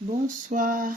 Bonsoir.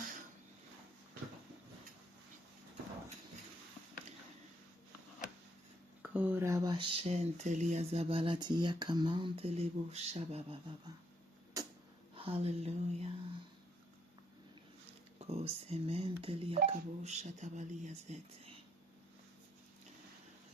Hallelujah.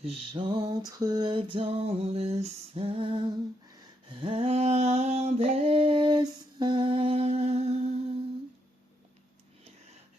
J'entre dans le sein des saints.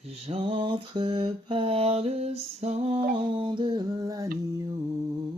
J'entre par le sang de l'agneau.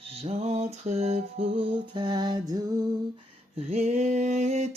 J'entre pour t'adorer,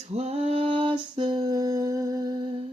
toi seul.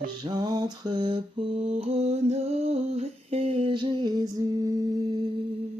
J'entre pour honorer Jésus.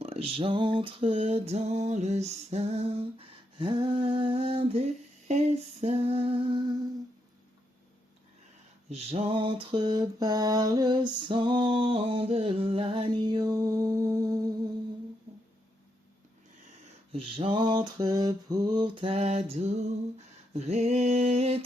Moi, j'entre dans le sein des saints. J'entre par le sang de l'agneau. J'entre pour t'adorer,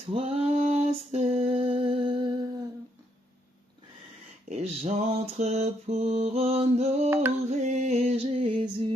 toi seul. Et j'entre pour honorer Jésus.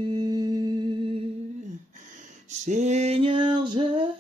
Seigneur, je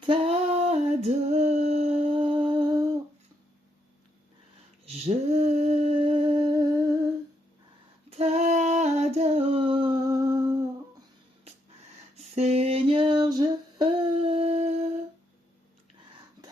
t'adore. Je t'adore. Seigneur, je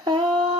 t'adore.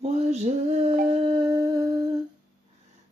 Moi, je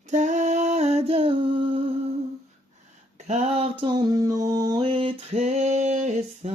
t'adore. Car ton nom est très saint.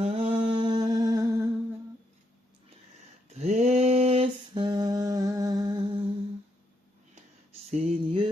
Très saint. Seigneur.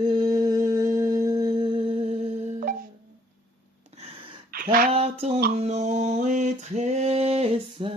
Car ton nom est très saint,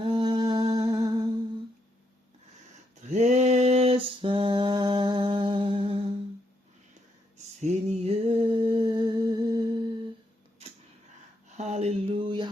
très saint, Seigneur. Alléluia.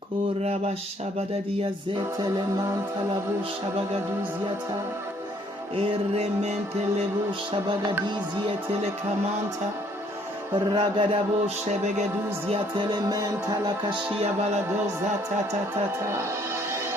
Koraba shabadadia zetele mantalabo shabagaduziata. Eremente levo shabagadizietele kamanta. Ragadabo shebegeduzia telementa la kashia baladoza ta ta ta ta.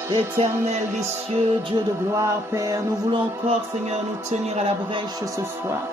Éternel des cieux, Dieu de gloire, Père, nous voulons encore, Seigneur, nous tenir à la brèche ce soir.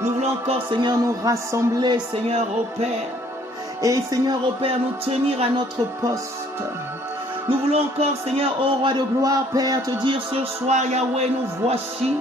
Nous voulons encore, Seigneur, nous rassembler, Seigneur, au Père. Et Seigneur, au Père, nous tenir à notre poste. Nous voulons encore, Seigneur, ô Roi de gloire, Père, te dire ce soir, Yahweh, nous voici.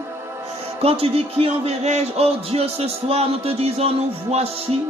Quand tu dis qui enverrai-je, oh Dieu, ce soir, nous te disons, nous voici.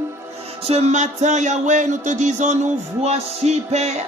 Ce matin, Yahweh, nous te disons, nous voici, Père.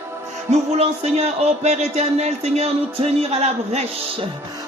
Nous voulons, Seigneur, ô Père éternel, Seigneur, nous tenir à la brèche.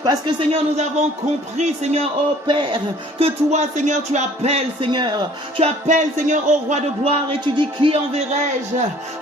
Parce que, Seigneur, nous avons compris, Seigneur, ô Père, que toi, Seigneur, tu appelles, Seigneur. Tu appelles, Seigneur, ô Roi de gloire, et tu dis, qui enverrai-je?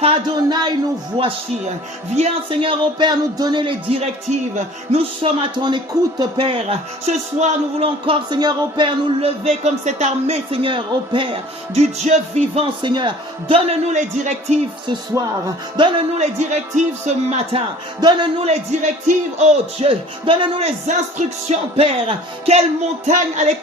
Adonai, nous voici. Viens, Seigneur, ô Père, nous donner les directives. Nous sommes à ton écoute, Père. Ce soir, nous voulons encore, Seigneur, ô Père, nous lever comme cette armée, Seigneur, ô Père, du Dieu vivant, Seigneur. Donne-nous les directives ce soir. Donne-nous les directives ce matin. Donne-nous les directives, oh Dieu. Donne-nous les instructions, Père. Quelle montagne aller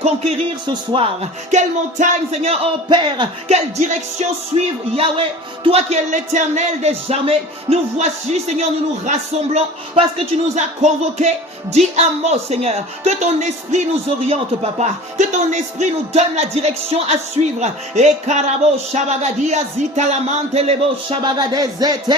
conquérir ce soir? Quelle montagne, Seigneur, oh Père? Quelle direction suivre, Yahweh? Toi qui es l'éternel des jamais, nous voici, Seigneur, nous nous rassemblons parce que tu nous as convoqués. Dis un mot, Seigneur. Que ton esprit nous oriente, Papa. Que ton esprit nous donne la direction à suivre. Et karabo shabagadia zitalamante lebo shabagadezete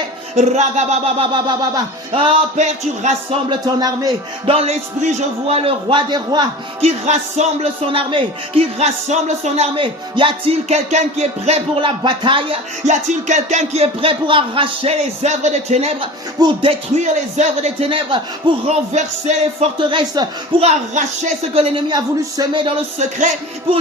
ragabababababa. Oh Père, tu rassembles ton armée. Dans l'esprit, je vois le roi des rois qui rassemble son armée. Qui rassemble son armée. Y a-t-il quelqu'un qui est prêt pour la bataille? Y a-t-il quelqu'un qui est prêt pour arracher les œuvres des ténèbres? Pour détruire les œuvres des ténèbres? Pour renverser les forteresses? Pour arracher ce que l'ennemi a voulu semer dans le secret? Pour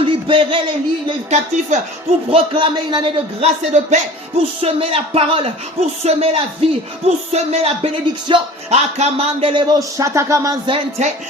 libérer les captifs? Pour proclamer une année de grâce et de paix? Pour semer la parole? Pour semer la vie, pour semer la bénédiction.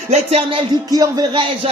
L'Éternel dit, qui enverrai-je?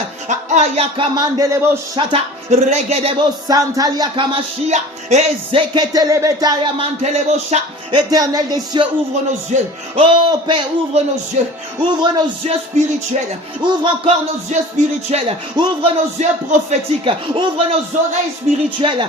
Éternel des cieux, ouvre nos yeux. Oh Père, ouvre nos yeux. Ouvre nos yeux spirituels. Ouvre encore nos yeux spirituels. Ouvre nos yeux prophétiques. Ouvre nos oreilles spirituelles.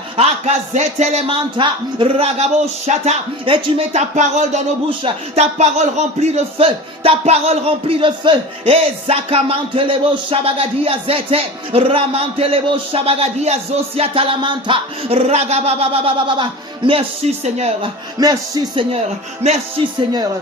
Et tu mets ta parole dans nos bouches. Ta parole remplie de feu. Ta parole remplie de feu. Et zakamantelebo shabagadia zete. Ramantelebo shabagadia zosiatalamanta. Ragabababababa. Merci Seigneur. Merci Seigneur. Merci Seigneur.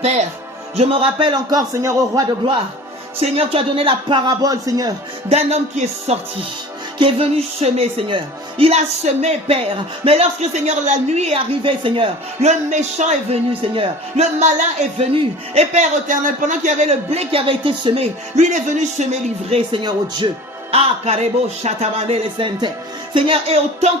Père, je me rappelle encore, Seigneur, au roi de gloire. Seigneur, tu as donné la parabole, Seigneur, d'un homme qui est sorti, qui est venu semer, Seigneur. Il a semé, Père. Mais lorsque, Seigneur, la nuit est arrivée, Seigneur, le méchant est venu, Seigneur. Le malin est venu. Et Père éternel, pendant qu'il y avait le blé qui avait été semé, lui, il est venu semer l'ivraie, Seigneur, au Dieu. Ah, Karebo, Chatamane, les saintes. Seigneur, et au temps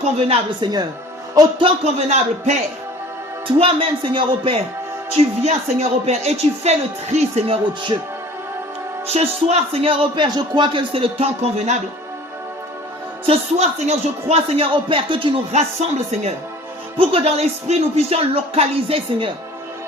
convenable, Seigneur. Au temps convenable, Père. Toi-même, Seigneur, au Père. Tu viens, Seigneur, au Père, et tu fais le tri, Seigneur, au Dieu. Ce soir, Seigneur, au Père, je crois que c'est le temps convenable. Ce soir, Seigneur, je crois, Seigneur, au Père, que tu nous rassembles, Seigneur, pour que dans l'esprit, nous puissions localiser, Seigneur,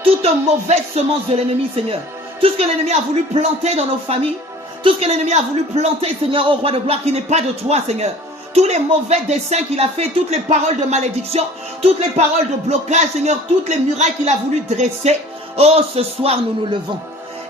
toute mauvaise semence de l'ennemi, Seigneur. Tout ce que l'ennemi a voulu planter dans nos familles, tout ce que l'ennemi a voulu planter, Seigneur, au roi de gloire, qui n'est pas de toi, Seigneur. Tous les mauvais desseins qu'il a fait, toutes les paroles de malédiction, toutes les paroles de blocage, Seigneur, toutes les murailles qu'il a voulu dresser. Oh, ce soir, nous nous levons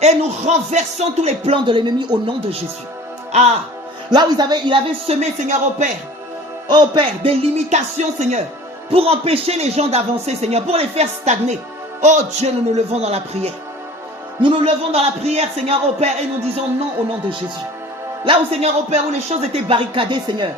et nous renversons tous les plans de l'ennemi au nom de Jésus. Ah, là où il avait semé, Seigneur, au Père, des limitations, Seigneur, pour empêcher les gens d'avancer, Seigneur, pour les faire stagner. Oh Dieu, nous nous levons dans la prière. Nous nous levons dans la prière, Seigneur, au Père, et nous disons non au nom de Jésus. Là où, Seigneur, au Père, où les choses étaient barricadées, Seigneur,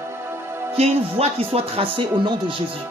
qu'il y ait une voie qui soit tracée au nom de Jésus.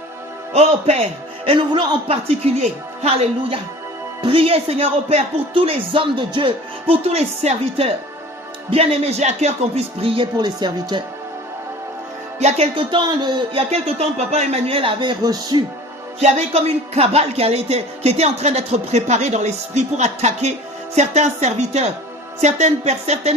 Oh Père, et nous voulons en particulier, alléluia, prier, Seigneur, au Père, pour tous les hommes de Dieu, pour tous les serviteurs. Bien-aimé, j'ai à cœur qu'on puisse prier pour les serviteurs. Il y a quelque temps, Papa Emmanuel avait reçu, qu'il y avait comme une cabale qui était en train d'être préparée dans l'esprit pour attaquer certains serviteurs, certains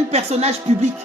personnages publics.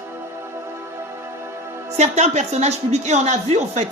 Certains personnages publics, et on a vu en fait,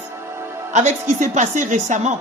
avec ce qui s'est passé récemment,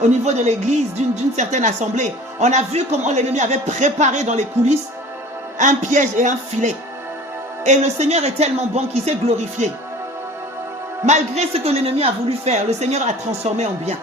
au niveau de l'église, d'une certaine assemblée, on a vu comment l'ennemi avait préparé dans les coulisses un piège et un filet. Et le Seigneur est tellement bon qu'il s'est glorifié. Malgré ce que l'ennemi a voulu faire, le Seigneur a transformé en bien.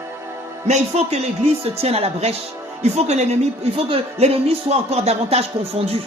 Mais il faut que l'église se tienne à la brèche. Il faut que l'ennemi soit encore davantage confondu.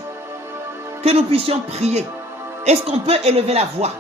Que nous puissions prier. Est-ce qu'on peut élever la voix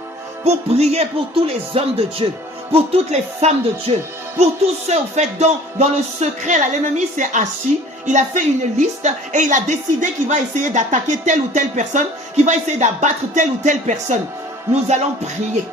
pour prier pour tous les hommes de Dieu, pour toutes les femmes de Dieu, pour tous ceux, en fait, dans le secret, là, l'ennemi s'est assis, il a fait une liste et il a décidé qu'il va essayer d'attaquer telle ou telle personne, qu'il va essayer d'abattre telle ou telle personne. Nous allons prier.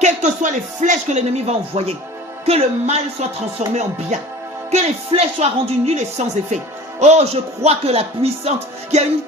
Quelles que soient les flèches que l'ennemi va envoyer, que le mal soit transformé en bien, que les flèches soient rendues nulles et sans effet. Oh, je crois que la puissante, qu'il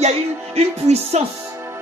y a une puissance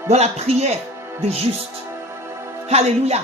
dans la prière des justes. Alléluia.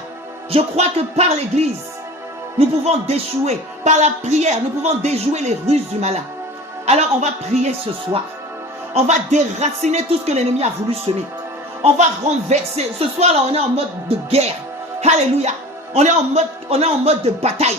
Je crois que par l'église, nous pouvons déjouer, par la prière, nous pouvons déjouer les ruses du malin. Alors on va prier ce soir. On va déraciner tout ce que l'ennemi a voulu semer. On va renverser. Ce soir-là, on est en mode de guerre. Alléluia. On est en mode de bataille.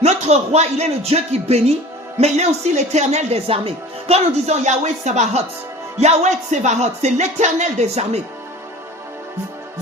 Notre roi, il est le Dieu qui bénit, mais il est aussi l'Éternel des armées. Quand nous disons Yahweh Sabaoth, Yahweh Tsebaoth, c'est l'Éternel des armées.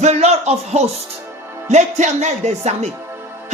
The Lord of Hosts, l'Éternel des armées.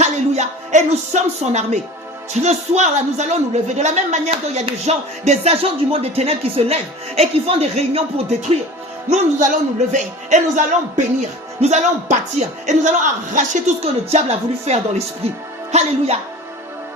Alléluia. Et nous sommes son armée. Ce soir-là, nous allons nous lever. De la même manière qu'il y a des gens, des agents du monde des ténèbres qui se lèvent et qui font des réunions pour détruire. Nous allons nous lever et nous allons bénir. Nous allons bâtir et nous allons arracher tout ce que le diable a voulu faire dans l'esprit. Alléluia.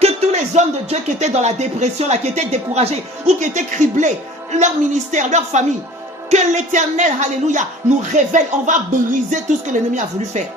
Que tous les hommes de Dieu qui étaient dans la dépression, là, qui étaient découragés ou qui étaient criblés, leur ministère, leur famille, que l'Éternel, alléluia, nous révèle. On va briser tout ce que l'ennemi a voulu faire.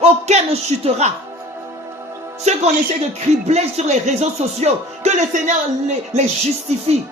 Aucun ne chutera. Ceux qu'on essaie de cribler sur les réseaux sociaux, que le Seigneur les justifie.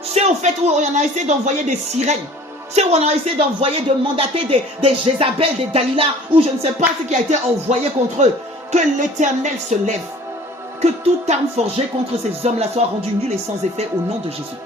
Ceux au fait où on a essayé d'envoyer des sirènes, ceux où on a essayé d'envoyer, de mandater des Jézabel, des Dalila, ou je ne sais pas ce qui a été envoyé contre eux. Que l'Éternel se lève. Que toute arme forgée contre ces hommes-là soit rendue nulle et sans effet au nom de Jésus.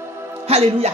Alléluia.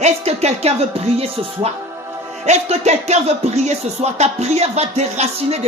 Est-ce que quelqu'un veut prier ce soir? Est-ce que quelqu'un veut prier ce soir? Ta prière va déraciner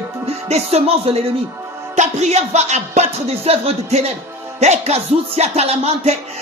des semences de l'ennemi. Ta prière va abattre des œuvres de ténèbres.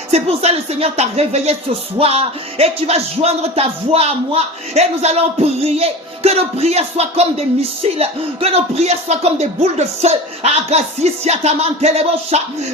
C'est pour ça que le Seigneur t'a réveillé ce soir. Et tu vas joindre ta voix à moi. Et nous allons prier. Que nos prières soient comme des missiles. Que nos prières soient comme des boules de feu.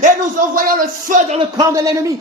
Et nous envoyons le feu dans le camp de l'ennemi.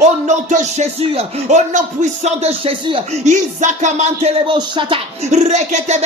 Au nom de Jésus, au nom puissant de Jésus, Isakamantele Shata, Rekete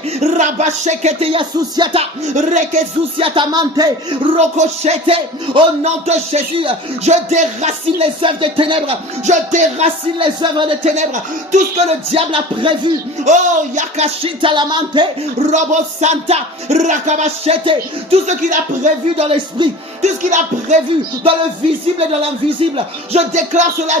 Rabashekete Yasusiata, Rekezusiata Mante, Rokochete. Au nom de Jésus, je déracine les œuvres des ténèbres. Je déracine les œuvres des ténèbres. Tout ce que le diable a prévu. Oh, Yakashita Lamante, Robo Santa, Rakabashete. Tout ce qu'il a prévu dans l'esprit. Tout ce qu'il a prévu dans le visible et dans l'invisible. Je déclare cela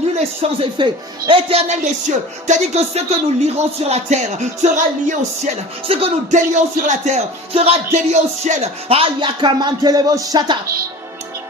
nul et sans effet. Éternel des cieux, tu as dit que ce que nous lirons sur la terre sera lié au ciel. Ce que nous délions sur la terre sera délié au ciel. Ayakamantelebo Shata.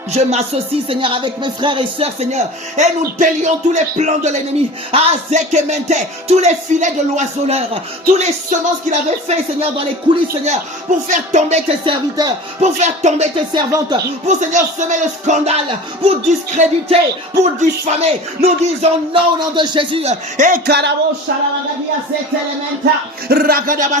Je m'associe, Seigneur, avec mes frères et sœurs, Seigneur, et nous délions tous les plans de l'ennemi. Azekemente, tous les filets de l'oiseleur, tous les semences qu'il avait fait, Seigneur, dans les coulisses, Seigneur, pour faire tomber tes serviteurs, pour faire tomber tes servantes, pour, Seigneur, semer le scandale, pour discréditer, pour diffamer. Nous disons non au nom de Jésus. Et Karabo Shalavadia Zetelementa, Ragadaba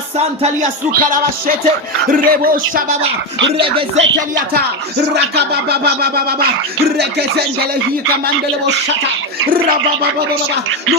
Santalia Sukaravachete, Rebo Shababa, Regezekeliata, Rakababa. Nous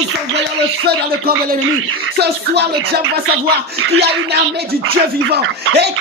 envoyons le feu dans le camp de l'ennemi. Ce soir, le diable va savoir qu'il y a une armée du Dieu vivant. Quelles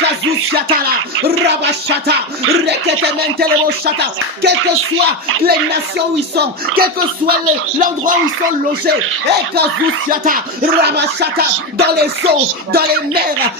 que soient les nations où ils sont, quel que soit l'endroit où ils sont logés, dans les eaux, dans les mers,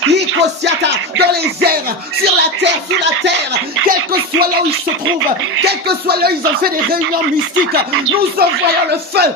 dans les airs, sur la terre, sous la terre, quel que soit là où ils se trouvent, quel que soit là, ils ont fait des réunions mystiques. Nous envoyons le feu.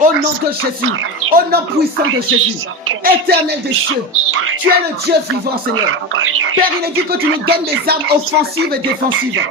Au nom de Jésus, au nom puissant de Jésus, éternel des cieux, tu es le Dieu vivant, Seigneur. Père, il est dit que tu nous donnes des armes offensives et défensives.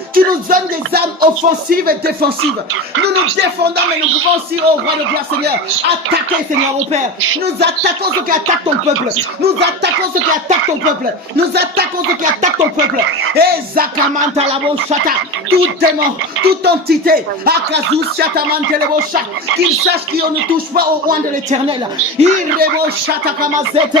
Tu nous donnes des armes offensives et défensives. Nous nous défendons, mais nous pouvons aussi, au roi de gloire, Seigneur, attaquer, Seigneur, au Père. Nous attaquons ceux qui attaquent ton peuple. Nous attaquons ceux qui attaquent ton peuple. Nous attaquons ceux qui attaquent ton peuple. Et Zakamanta Labo Shata, tout démon, toute entité, Akazu Shatamante Lebo Shata, qu'ils sachent qu'on ne touche pas au roi de l'éternel. Irebo Shata Kamazete,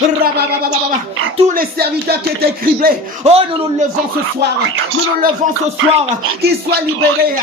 Rabababababa, tous les serviteurs qui étaient criblés. Oh, nous nous levons ce soir. Nous nous levons ce soir. Qu'ils soient libérés.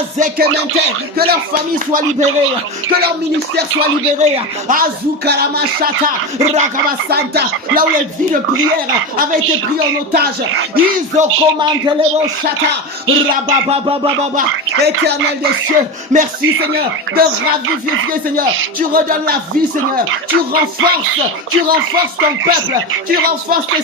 Azekemente, que leur famille soit libérée. Que leur ministère soit libéré. Azukaramashata, Rakabasanta, là où les vies de prière avaient été prises en otage. Izokomantelebo Shata, Rabababababa, éternel des cieux, merci Seigneur de ravivifier, Seigneur. Tu redonnes la vie, Seigneur. Tu renforces ton peuple. Tu renforces tes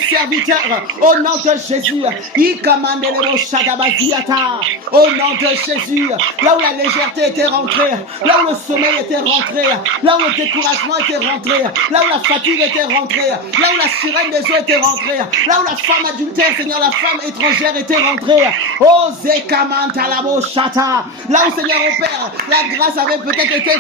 serviteurs. Au nom de Jésus. Ikamandelebo Shadabaziata. Au nom de Jésus. Là où la légèreté était rentrée, là où le sommeil était rentré, là où le découragement était rentré, là où la fatigue était rentrée, là où la sirène des eaux était rentrée, là où la femme adultère, Seigneur, la femme étrangère était rentrée. Oh Zekamanta Labo Shata. Là où, Seigneur, au Père, la grâce avait peut-être été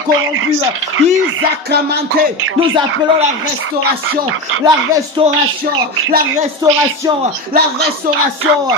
corrompue. Isakamante. Nous appelons la restauration. La restauration. La restauration. La restauration.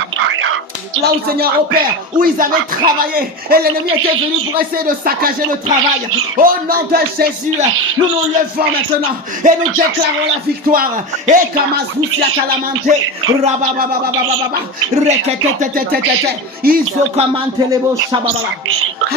Là où, Seigneur, au Père, où ils avaient travaillé et l'ennemi était venu pour essayer de saccager le travail. Au nom de Jésus, nous nous levons maintenant et nous déclarons la victoire. Et Kamazousia Kalamante, Rababababababa, Reketetetetetete, Izokamante Lebo Shabababa.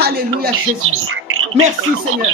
Alléluia Jésus. Merci Seigneur.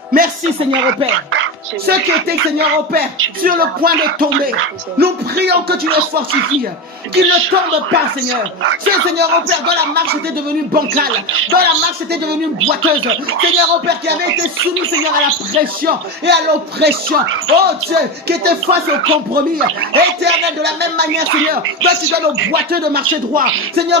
Merci Seigneur au Père. ceux qui étaient, Seigneur, au Père, sur le point de tomber, nous prions que tu les fortifies, qu'ils ne tombent pas, Seigneur. Ceux, Seigneur, au Père, dont la marche était devenue bancale, dont la marche était devenue boiteuse, Seigneur, au Père, qui avait été soumis, Seigneur, à la pression et à l'oppression, oh Dieu, qui était face au compromis, éternel, de la même manière, Seigneur, toi tu donnes aux boiteux de marcher droit, Seigneur,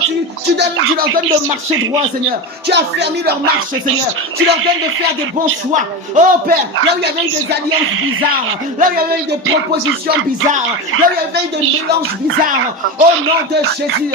tu leur donnes de marcher droit, Seigneur, tu as fermé leur marche, Seigneur, tu leur donnes de faire des bons choix, oh Père, là où il y avait eu des alliances bizarres, là où il y avait eu des propositions bizarres, là où il y avait eu des mélanges bizarres, au nom de Jésus,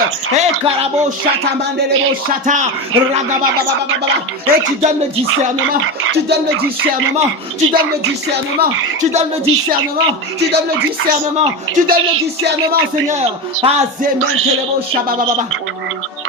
et tu donnes le discernement, tu donnes le discernement, tu donnes le discernement, tu donnes le discernement, tu donnes le discernement, tu donnes le discernement, Seigneur.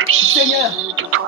Seigneur,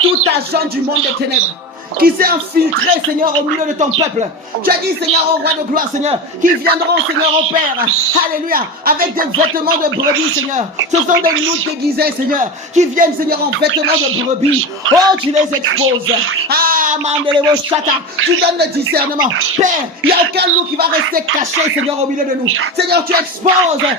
tout agent du monde des ténèbres qui s'est infiltré, Seigneur, au milieu de ton peuple. Tu as dit, Seigneur, au roi de gloire, Seigneur, qui viendront, Seigneur, au Père, alléluia, avec des vêtements de brebis, Seigneur. Ce sont des loups déguisés, Seigneur, qui viennent, Seigneur, en vêtements de brebis. Oh, tu les exposes. Ah, Mandelebo Chata, tu donnes le discernement. Père, il n'y a aucun loup qui va rester caché, Seigneur, au milieu de nous. Seigneur, tu exposes,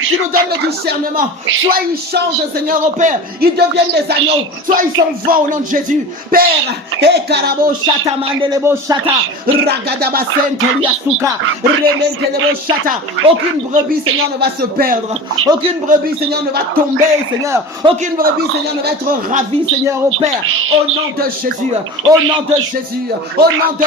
tu nous donnes le discernement. Soit ils changent, Seigneur, au Père, ils deviennent des agneaux, soit ils sont vents au nom de Jésus. Père, et Carabo Shata Mandelebo Shata Ragadaba Senteliasuka Rementelebo Shata. Aucune brebis, Seigneur, ne va se perdre. Aucune brebis, Seigneur, ne va tomber, Seigneur. Aucune brebis, Seigneur, ne va être ravie, Seigneur, au Père. Au nom de Jésus, au nom de Jésus, au nom de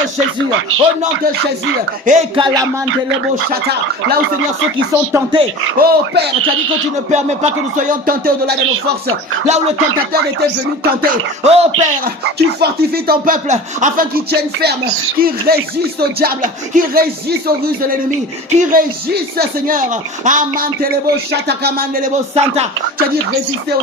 Jésus, au nom de Jésus. Et Kalamandelebo Shata. Là où, Seigneur, ceux qui sont tentés, oh Père, tu as dit que tu ne permets pas que nous soyons tentés au-delà de nos forces. Là où le tentateur était venu tenter, oh Père, tu fortifies ton peuple afin qu'ils tiennent ferme, qu'ils résistent au diable, qu'ils résistent aux ruses de l'ennemi, qu'ils résistent, Seigneur. Amantelebo Shatakamandelebo Santa. Tu as dit résister au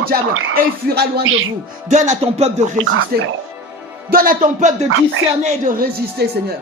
diable et il fuira loin de vous. Donne à ton peuple de résister. Donne à ton peuple de discerner et de résister, Seigneur.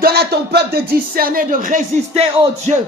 Donne à ton peuple de discerner, de résister, oh Dieu.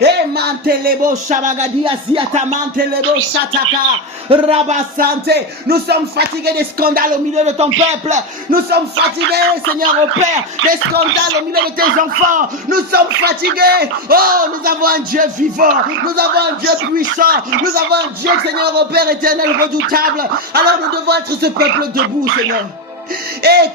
Et mantelebo shabagadi asiata mantelebo shataka rabasante. Nous sommes fatigués des scandales au milieu de ton peuple. Nous sommes fatigués, Seigneur au Père, des scandales au milieu de tes enfants. Nous sommes fatigués. Oh, nous avons un Dieu vivant. Nous avons un Dieu puissant. Nous avons un Dieu, Seigneur au Père éternel redoutable. Alors nous devons être ce peuple debout, Seigneur. Et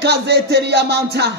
kazeteria manta.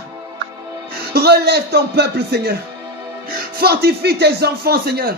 Relève ton peuple, Seigneur. Fortifie tes enfants, Seigneur.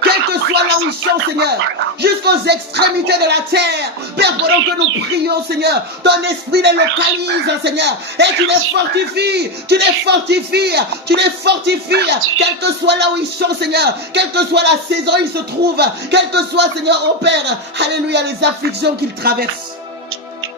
Quel que soit là où ils sont, Seigneur, jusqu'aux extrémités de la terre. Père, pendant que nous prions, Seigneur, ton esprit les localise, Seigneur. Et tu les fortifies, tu les fortifies, tu les fortifies. Quel que soit là où ils sont, Seigneur, quelle que soit la saison où ils se trouvent, quel que soit, Seigneur, oh Père, alléluia, les afflictions qu'ils traversent.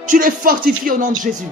Tu les fortifies au nom de Jésus.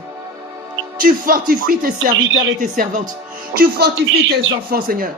Tu fortifies tes serviteurs et tes servantes. Tu fortifies tes enfants, Seigneur.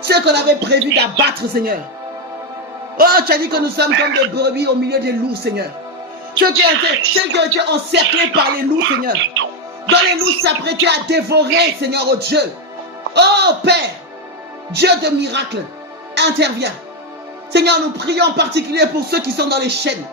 Ceux qu'on avait prévu d'abattre, Seigneur. Oh, tu as dit que nous sommes comme des brebis au milieu des loups, Seigneur. Ceux qui ont été encerclés par les loups, Seigneur. Dont les loups s'apprêtaient à dévorer, Seigneur, oh Dieu. Oh, Père, Dieu de miracles, interviens. Seigneur, nous prions en particulier pour ceux qui sont dans les chaînes.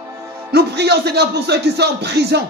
Nous prions, Seigneur, pour ceux qui sont en prison.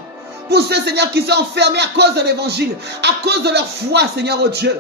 Pour ceux, Seigneur, qui sont enfermés à cause de l'évangile, à cause de leur foi, Seigneur, oh Dieu.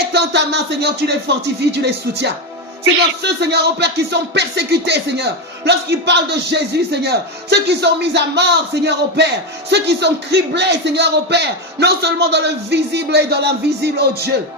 Étends ta main, Seigneur, tu les fortifies, tu les soutiens. Seigneur, ceux, Seigneur, oh Père, qui sont persécutés, Seigneur, lorsqu'ils parlent de Jésus, Seigneur, ceux qui sont mis à mort, Seigneur, oh Père, ceux qui sont criblés, Seigneur, oh Père, non seulement dans le visible et dans l'invisible, oh Dieu.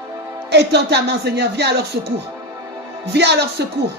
Étends ta main, Seigneur, viens à leur secours. Viens à leur secours.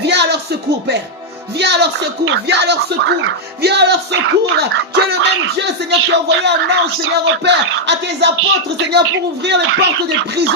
Viens à leur secours, Père. Viens à leur secours, viens à leur secours, viens à leur secours. Tu es le même Dieu, Seigneur, qui a envoyé un ange, Seigneur, au Père, à tes apôtres, Seigneur, pour ouvrir les portes des prisons.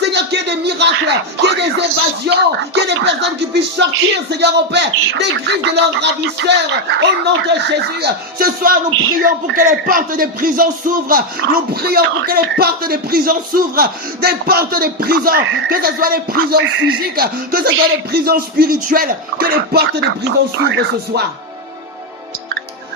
Seigneur, qu'il y ait des miracles, qu'il y ait des évasions, qu'il y ait des personnes qui puissent sortir, Seigneur, au Père, des griffes de leurs ravisseurs. Au nom de Jésus, ce soir, nous prions pour que les portes des prisons s'ouvrent. Nous prions pour que les portes des prisons s'ouvrent. Des portes des prisons, que ce soit les prisons physiques, que ce soit les prisons spirituelles, que les portes des prisons s'ouvre ce soir.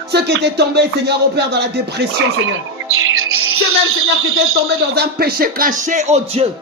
Ceux qui étaient tombés, Seigneur, au Père, dans la dépression, Seigneur. Ceux même, Seigneur, qui étaient tombés dans un péché caché, oh Dieu.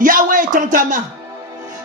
Yahweh, étends ta main.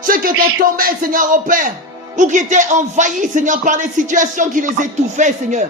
Ceux qui étaient tombés, Seigneur, au Père, ou qui étaient envahis, Seigneur, par des situations qui les étouffaient, Seigneur.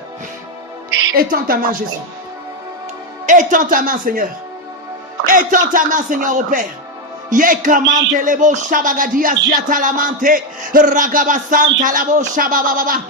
Étends ta main, Jésus. Étends ta main, Seigneur. Étends ta main, Seigneur, au Père. Yekamante lebo shabagadia ziatalamante ragabasanta labo shabababa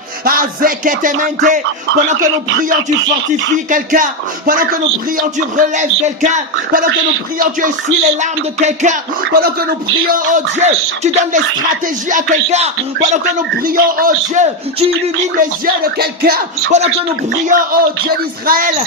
azeketemente. Pendant que nous prions, tu fortifies quelqu'un. Pendant que nous prions, tu relèves quelqu'un. Pendant que nous prions, tu essuies les larmes de quelqu'un. Pendant que nous prions, oh Dieu, tu donnes des stratégies à quelqu'un. Pendant que nous prions, oh Dieu, tu illumines les yeux de quelqu'un. Pendant que nous prions, oh Dieu d'Israël,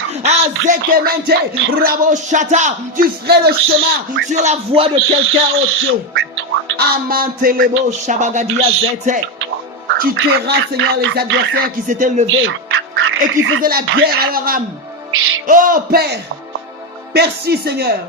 azekemente raboshata, tu ferais le chemin sur la voie de quelqu'un. Oh Dieu, Amantelebo Shabagadia Zete. Tu tairas, Seigneur, les adversaires qui s'étaient levés et qui faisaient la guerre à leur âme. Oh Père, merci Seigneur.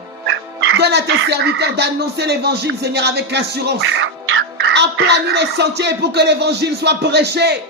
Donne à tes serviteurs d'annoncer l'évangile, Seigneur, avec assurance. Aplanis les sentiers pour que l'évangile soit prêché.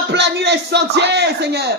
Aplanis les sentiers, Seigneur.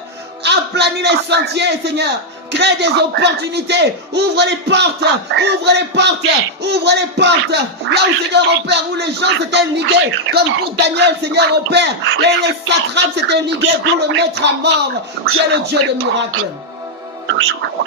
Aplanis les sentiers, Seigneur. Crée des opportunités. Ouvre les portes. Ouvre les portes. Ouvre les portes. Là où, Seigneur, au Père, où les gens s'étaient ligués, comme pour Daniel, Seigneur, au Père, les satrapes s'étaient ligués pour le mettre à mort. Tu es le Dieu de miracles.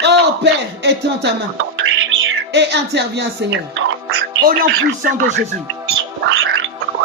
Oh Père, étends ta main et interviens, Seigneur. Au nom puissant de Jésus.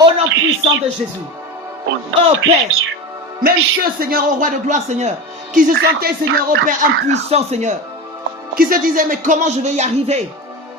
Au nom puissant de Jésus. Oh Père, même ceux, Seigneur, au roi de gloire, Seigneur, qui se sentaient, Seigneur, au Père, impuissants, Seigneur, qui se disaient, mais comment je vais y arriver?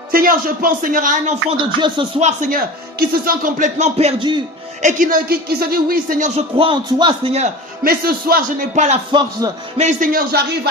Seigneur, je pense, Seigneur, à un enfant de Dieu ce soir, Seigneur, qui se sent complètement perdu et qui se dit, oui, Seigneur, je crois en toi, Seigneur, mais ce soir, je n'ai pas la force. Mais, Seigneur, j'arrive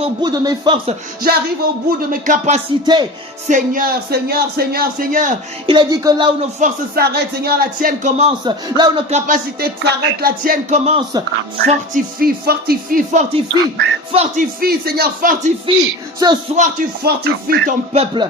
au bout de mes forces, j'arrive au bout de mes capacités. Seigneur, Seigneur, Seigneur, Seigneur, il a dit que là où nos forces s'arrêtent, Seigneur, la tienne commence. Là où nos capacités s'arrêtent, la tienne commence. Fortifie, fortifie, fortifie, fortifie, Seigneur, fortifie. Ce soir, tu fortifies ton peuple.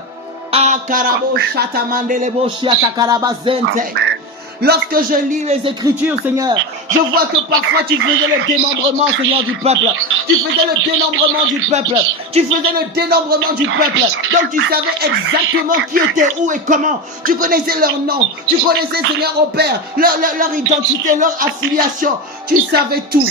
Lorsque je lis les Écritures, Seigneur, je vois que parfois tu faisais le dénombrement, Seigneur, du peuple. Tu faisais le dénombrement du peuple. Tu faisais le dénombrement du peuple. Donc tu savais exactement qui était où et comment. Tu connaissais leur nom. Tu connaissais, Seigneur, au Père, leur identité, leur affiliation. Tu savais tout.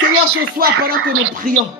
Seigneur, ce soir, pendant que nous prions,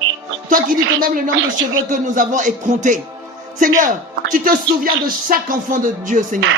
toi qui dis que même le nombre de cheveux que nous avons est compté. Seigneur, tu te souviens de chaque enfant de Dieu, Seigneur.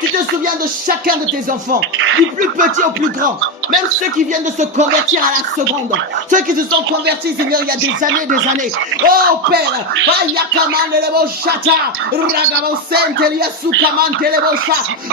Tu te souviens de chacun de tes enfants, du plus petit au plus grand. Même ceux qui viennent de se convertir à la seconde. Ceux qui se sont convertis, Seigneur, il y a des années, des années. Oh Père,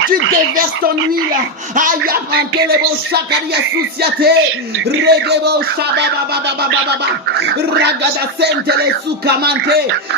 tu déverses ton huile.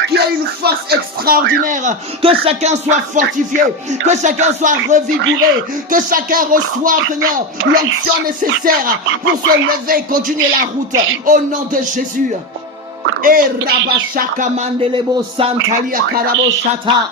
Qui a une force extraordinaire. Que chacun soit fortifié. Que chacun soit revigoré. Que chacun reçoive, Seigneur, l'onction nécessaire pour se lever et continuer la route. Au nom de Jésus. Et Rabashaka Mandelebo Santalia Karabo Shata.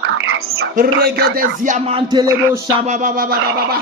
Regedezia Mantelebo Shababababababa.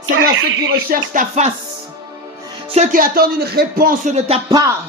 Seigneur, ceux qui recherchent ta face, ceux qui attendent une réponse de ta part,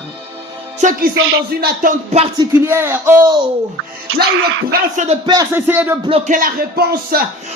ceux qui sont dans une attente particulière, oh, là où le prince de Perse essayait de bloquer la réponse,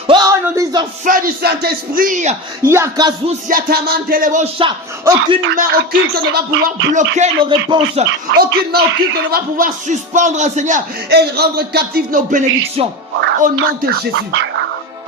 oh, nous disons feu du Saint-Esprit, Yakazous Yataman Telebosha, aucune main occulte ne va pouvoir bloquer nos réponses, aucune main occulte ne va pouvoir suspendre, Seigneur, et rendre captifs nos bénédictions, au nom de Jésus.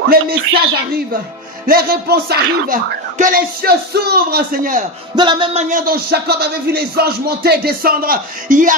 Les messages arrivent, les réponses arrivent. Que les cieux s'ouvrent, Seigneur. De la même manière dont Jacob avait vu les anges monter et descendre. Que les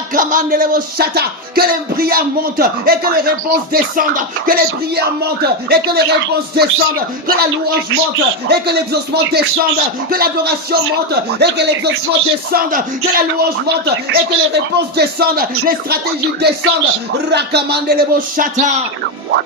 prières montent et que les réponses descendent. Que les prières montent et que les réponses descendent. Que la louange monte et que l'exaucement descende. Que l'adoration monte et que l'exaucement descende. Que la louange monte et que les réponses descendent. Les stratégies descendent. Rakamandelebo Shata.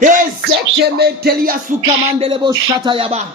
Ezekeme Telia Sukamandelebo Shata Yaba.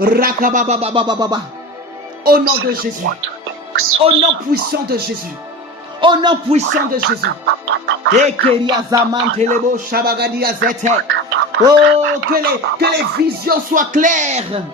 Rakabababababa. Au nom de Jésus. Au nom puissant de Jésus. Au nom puissant de Jésus. Oh, que les visions soient claires.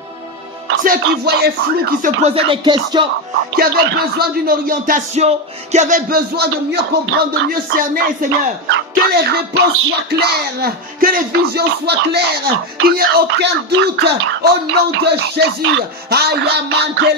Ceux qui voyaient flou, qui se posaient des questions, qui avaient besoin d'une orientation, qui avaient besoin de mieux comprendre, de mieux cerner, Seigneur. Que les réponses soient claires, que les visions soient claires, qu'il n'y ait aucun doute au nom de Jésus.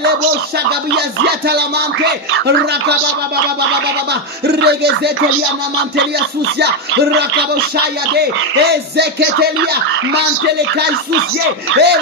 lebo shagabia ziata la mante. Rakabababababababa. Regezetelia na mantelia susia. Rakaboshaya de. Ezeketelia. Mantele kai susie.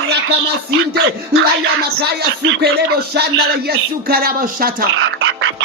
Rakamasinte. Laya makaya sukelebo shanda la yesu karaboshata.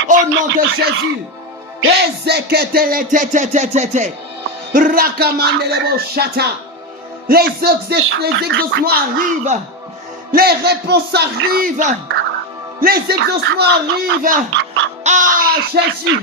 Au nom de Jésus. Ezeketele tete tete tete. Rakamandelebo shata. Les exaucements arrivent. Les réponses arrivent. Les exaucements arrivent. Ah, Jésus.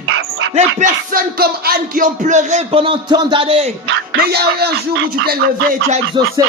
Les personnes comme Anne qui ont pleuré pendant tant d'années. Mais il y a eu un jour où tu t'es levé et tu as exaucé.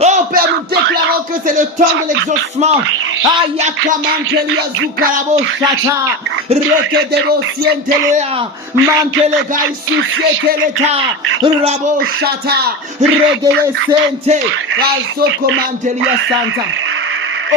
Oh Père, nous déclarons que c'est le temps de l'exaucement. Ayakamantelia zukarabo shata. Rekedebo sientelea. Mantelega isusieleta. Rabo shata. Regele sente. Azoko mantelia santa.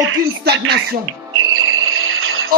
Aucune stagnation.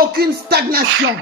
Aucune stagnation.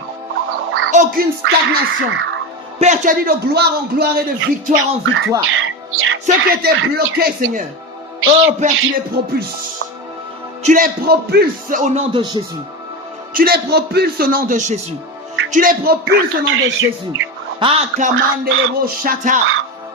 Aucune stagnation. Père, tu as dit de gloire en gloire et de victoire en victoire. Ce qui était bloqué, Seigneur. Oh Père, tu les propulses. Tu les propulses au nom de Jésus. Tu les propulses au nom de Jésus. Tu les propulses au nom de Jésus. Ah, Kamandelebo Shata.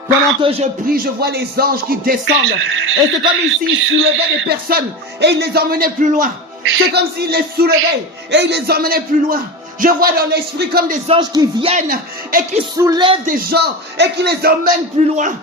Pendant que je prie, je vois les anges qui descendent. Et c'est comme s'ils soulevaient des personnes et ils les emmenaient plus loin. C'est comme s'ils les soulevaient et ils les emmenaient plus loin. Je vois dans l'esprit comme des anges qui viennent et qui soulèvent des gens et qui les emmènent plus loin.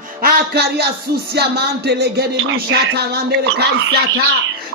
Akaria susiamante le gedebu shatamande le kaisata.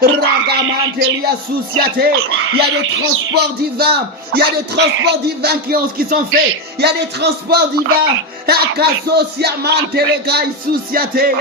Ragamante lia susiate. Il y a des transports divins. Il y a des transports divins qui sont faits. Il y a des transports divins. Akaso siamante le gai susiate.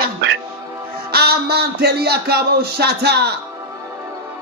Amante lia kabo shata.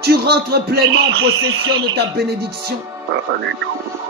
Tu rentres pleinement en possession de ta bénédiction.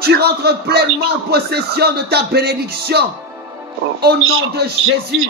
Tu rentres pleinement en possession de ta bénédiction. Au nom de Jésus.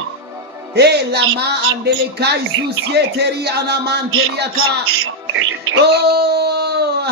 Et la main andeleka izusieteri anamanteliaka. Oh,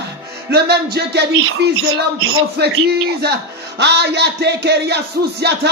le même Dieu qui a dit fils de l'homme prophétise. Ayate keria susiata.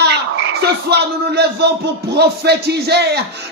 Ce soir nous nous levons pour prophétiser.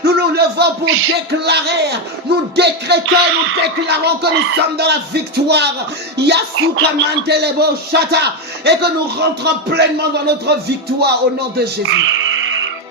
Nous nous levons pour déclarer. Nous décrétons, nous déclarons que nous sommes dans la victoire. Yasuka mantelebo shata. Et que nous rentrons pleinement dans notre victoire au nom de Jésus.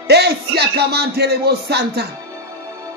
Et siakamante lebo santa.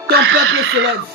Ton peuple se lève.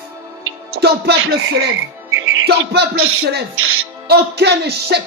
Ton peuple se lève. Ton peuple se lève. Aucun échec.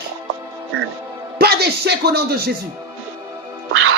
Pas d'échec au nom de Jésus.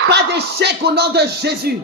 Pas d'échec au nom de Jésus.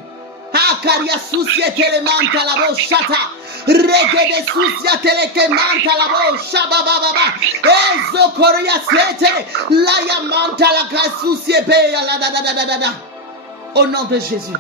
Akaria susia telemanta labo shata. Regede susia telekemanta labo shabababa. Ezo koria sete. Laya manta la kasusia be la da da da da da. Au nom de Jésus.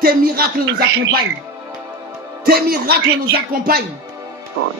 Tes miracles nous accompagnent. Tes miracles nous accompagnent.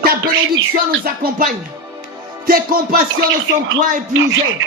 Ta bénédiction nous accompagne. Tes compassions ne sont point épuisées.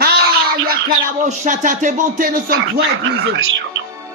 Ah, Yakalabo Shata, tes bontés ne sont point épuisées.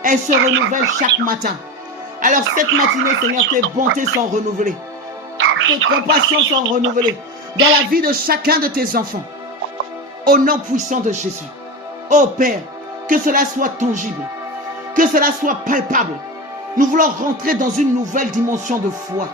Elles se renouvellent chaque matin. Alors cette matinée, Seigneur, tes bontés sont renouvelées. Tes compassions sont renouvelées dans la vie de chacun de tes enfants. Au nom puissant de Jésus. Oh Père, que cela soit tangible. Que cela soit palpable. Nous voulons rentrer dans une nouvelle dimension de foi.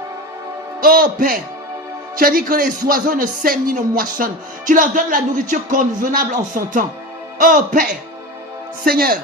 Oh Père, tu as dit que les oiseaux ne sèment ni ne moissonnent. Tu leur donnes la nourriture convenable en son temps. Oh Père, Seigneur,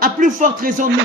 à plus forte raison nous.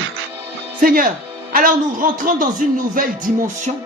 Seigneur, alors nous rentrons dans une nouvelle dimension.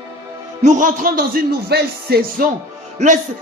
Nous rentrons dans une nouvelle saison.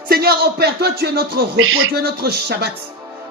Seigneur, oh Père, toi tu es notre repos, tu es notre Shabbat.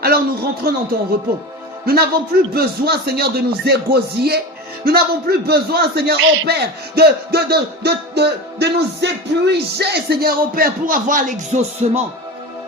Alors nous rentrons dans ton repos. Nous n'avons plus besoin, Seigneur, de nous égosiller. Nous n'avons plus besoin, Seigneur, oh Père, de nous épuiser, Seigneur, oh Père, pour avoir l'exaucement.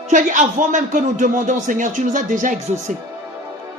Tu as dit, avant même que nous demandons, Seigneur, tu nous as déjà exaucés.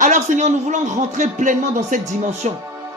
Alors, Seigneur, nous voulons rentrer pleinement dans cette dimension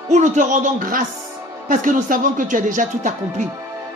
où nous te rendons grâce parce que nous savons que tu as déjà tout accompli.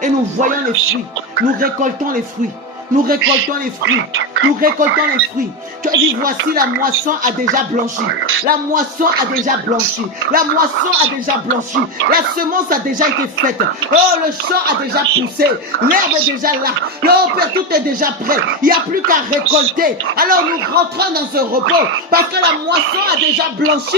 Et nous voyons les fruits. Nous récoltons les fruits. Nous récoltons les fruits. nous récoltons les fruits. Tu as dit, voici la moisson a déjà blanchi. La moisson a déjà blanchi. La moisson a déjà blanchi. La semence a déjà été faite. Oh, le champ a déjà poussé. L'herbe est déjà là. Oh, Père, tout est déjà prêt. Il n'y a plus qu'à récolter. Alors nous rentrons dans ce repos parce que la moisson a déjà blanchi.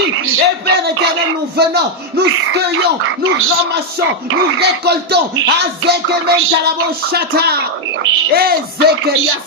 Et Père éternel, nous venons, nous cueillons, nous ramassons, nous récoltons.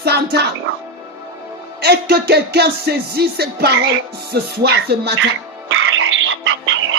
Santa. Est-ce que quelqu'un saisit cette parole ce soir, ce matin?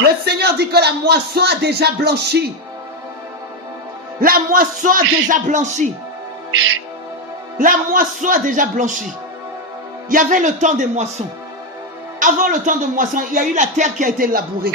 Le Seigneur dit que la moisson a déjà blanchi. La moisson a déjà blanchi. La moisson a déjà blanchi. Il y avait le temps des moissons. Avant le temps de moisson, il y a eu la terre qui a été labourée.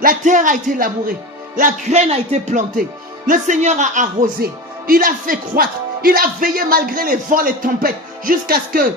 La terre a été labourée. La graine a été plantée. Le Seigneur a arrosé. Il a fait croître. Il a veillé malgré les vents, les tempêtes, jusqu'à ce que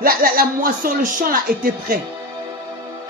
la moisson, le champ a été prêt.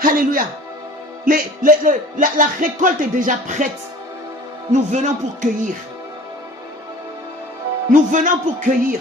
Alléluia. La récolte est déjà prête. Nous venons pour cueillir. Nous venons pour cueillir.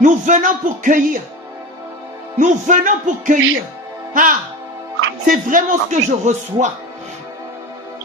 Nous venons pour cueillir. Nous venons pour cueillir. Ah, c'est vraiment ce que je reçois.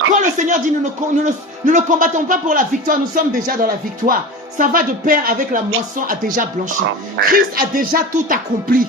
Quand le Seigneur dit nous ne combattons pas pour la victoire, nous sommes déjà dans la victoire. Ça va de pair avec la moisson a déjà blanchi. Christ a déjà tout accompli.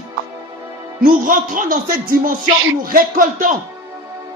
Nous rentrons dans cette dimension où nous récoltons.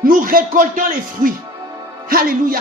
Nous récoltons les fruits. Alléluia.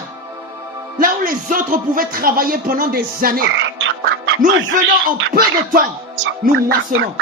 Là où les autres pouvaient travailler pendant des années, nous venons en peu de temps. Nous moissonnons.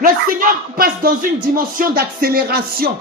Le Seigneur passe dans une dimension d'accélération.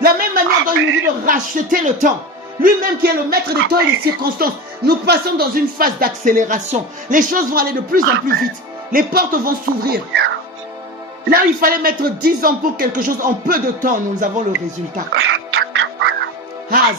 La même manière dont il nous dit de racheter le temps. Lui-même qui est le maître des temps et des circonstances. Nous passons dans une phase d'accélération. Les choses vont aller de plus en plus vite. Les portes vont s'ouvrir. Là où il fallait mettre 10 ans pour quelque chose, en peu de temps, nous avons le résultat. La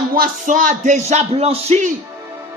moisson a déjà blanchi.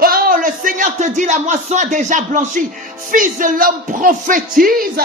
Oh, le Seigneur te dit, la moisson a déjà blanchi. Fils de l'homme, prophétise.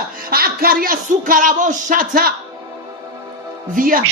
Viens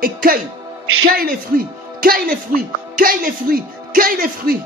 et cueille. Cueille les fruits. Cueille les fruits. Cueille les fruits. Cueille les fruits.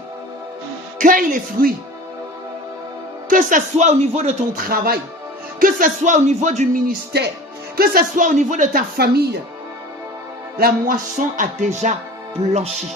Cueille les fruits. Que ce soit au niveau de ton travail. Que ce soit au niveau du ministère. Que ce soit au niveau de ta famille. La moisson a déjà blanchi.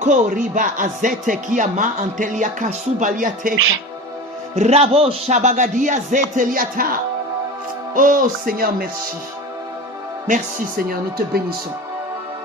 Koriba azete kiyama antelia kasubalia teka. Rabo shabagadia zeteliata. Oh Seigneur, merci. Merci Seigneur, nous te bénissons.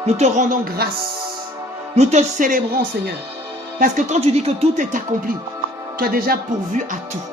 Nous te rendons grâce. Nous te célébrons Seigneur. Parce que quand tu dis que tout est accompli, tu as déjà pourvu à tout.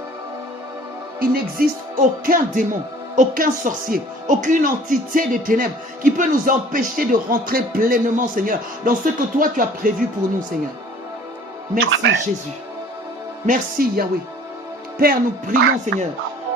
Il n'existe aucun démon, aucun sorcier, aucune entité des ténèbres qui peut nous empêcher de rentrer pleinement, Seigneur, dans ce que toi tu as prévu pour nous, Seigneur. Merci Jésus. Merci Yahweh. Père, nous prions, Seigneur,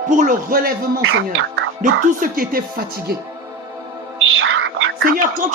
pour le relèvement, Seigneur, de tous ceux qui étaient fatigués. Seigneur, quand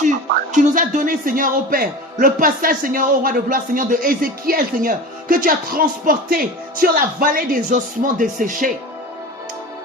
tu nous as donné, Seigneur, au Père, le passage, Seigneur, au roi de gloire, Seigneur, de Ézéchiel, Seigneur, que tu as transporté sur la vallée des ossements desséchés.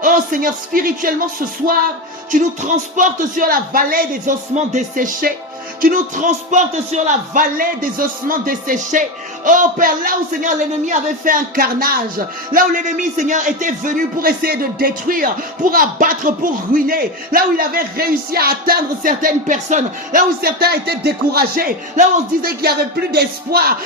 Oh Seigneur, spirituellement ce soir, tu nous transportes sur la vallée des ossements desséchés. Tu nous transportes sur la vallée des ossements desséchés. Oh Père, là où Seigneur l'ennemi avait fait un carnage, là où l'ennemi Seigneur était venu pour essayer de détruire, pour abattre, pour ruiner, là où il avait réussi à atteindre certaines personnes, là où certains étaient découragés, là où on disait qu'il n'y avait plus d'espoir,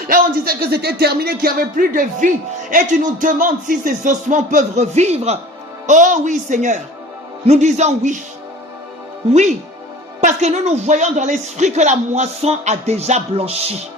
là où on disait que c'était terminé, qu'il n'y avait plus de vie. Et tu nous demandes si ces ossements peuvent revivre. Oh oui Seigneur, nous disons oui. Oui, parce que nous voyons dans l'esprit que la moisson a déjà blanchi.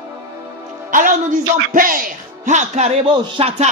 Alors nous disons Père, Hakarebo Shata,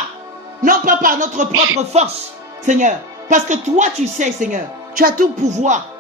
non pas par notre propre force, Seigneur, parce que toi tu sais Seigneur, tu as tout pouvoir.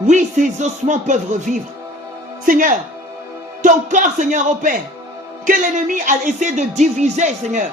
Oui, ces ossements peuvent revivre. Seigneur, ton corps Seigneur au Père, que l'ennemi a essayé de diviser Seigneur,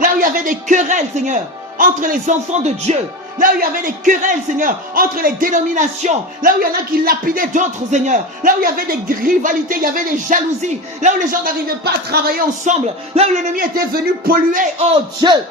là où il y avait des querelles Seigneur, entre les enfants de Dieu, là où il y avait des querelles, Seigneur, entre les dénominations, là où il y en a qui lapidaient d'autres, Seigneur, là où il y avait des rivalités, il y avait des jalousies, là où les gens n'arrivaient pas à travailler ensemble, là où l'ennemi était venu polluer, oh Dieu,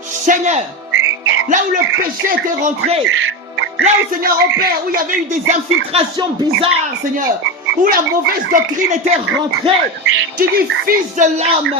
Seigneur, là où le péché était rentré, là où, Seigneur, au Père, où il y avait eu des infiltrations bizarres, Seigneur, où la mauvaise doctrine était rentrée. Tu dis, fils de l'homme,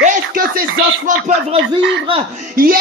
est-ce que ces ossements peuvent revivre? Et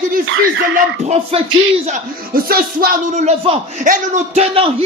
tu dis, fils de l'homme, prophétise. Ce soir, nous nous levons et nous nous tenons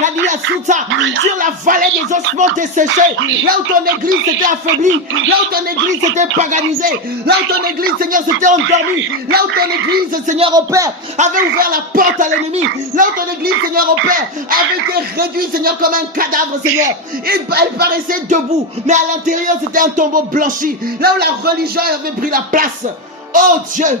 sur la vallée des ossements desséchés, là où ton église s'était affaiblie, là où ton église s'était paganisée, là où ton église, Seigneur, s'était endormie, là où ton église, Seigneur, au Père, avait ouvert la porte à l'ennemi, là où ton église, Seigneur, au Père, avait été réduite, Seigneur, comme un cadavre, Seigneur. Elle paraissait debout, mais à l'intérieur, c'était un tombeau blanchi, là où la religion avait pris la place. Oh Dieu,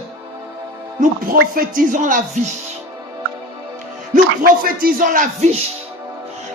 nous prophétisons la vie. Nous prophétisons la vie.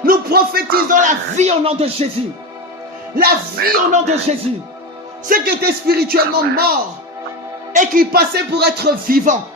Nous prophétisons la vie au nom de Jésus. La vie au nom de Jésus. Ceux qui étaient spirituellement morts et qui passaient pour être vivants.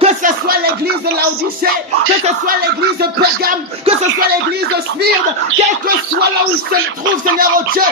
Que ce soit l'église de Laodicée, que ce soit l'église de Pergame, que ce soit l'église de Smyrne, quel que soit là où il se trouve, Seigneur, oh Dieu,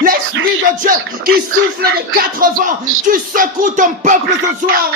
l'Esprit de Dieu qui souffle des quatre vents, tu secoues ton peuple ce soir.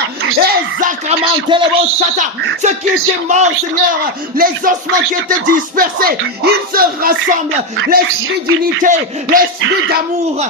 Ceux qui étaient morts, Seigneur, les ossements qui étaient dispersés, ils se rassemblent. L'esprit d'unité, l'esprit d'amour,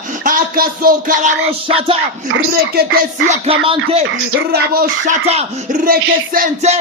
Akaso Kalaboshata. Reketesia Kamante, Raboshata, Rekesente,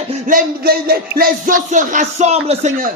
les os se rassemblent, Seigneur.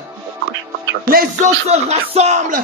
Les os se rassemblent.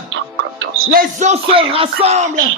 Les os se rassemblent.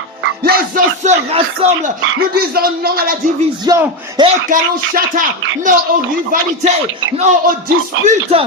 Les os se rassemblent. Nous disons non à la division. Et Kaloshata, non aux rivalités, non aux disputes.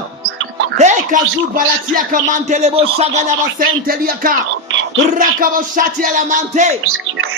Et Kazou Balatia Kamante, Lebo Shaganaba Senteliaka, Rakaboshati Alamante,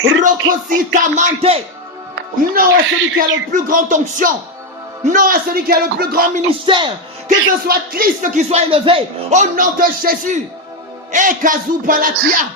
Rokosi Kamante. Non à celui qui a le plus grande onction. Non à celui qui a le plus grand ministère. Que ce soit Christ qui soit élevé. Au nom de Jésus. Et Kazou Balatia.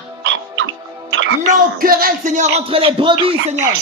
Non querelle, Seigneur, entre les brebis, Seigneur.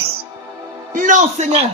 Non, Seigneur.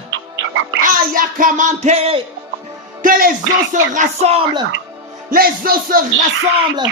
Ayakamante. Que les os se rassemblent. Les os se rassemblent.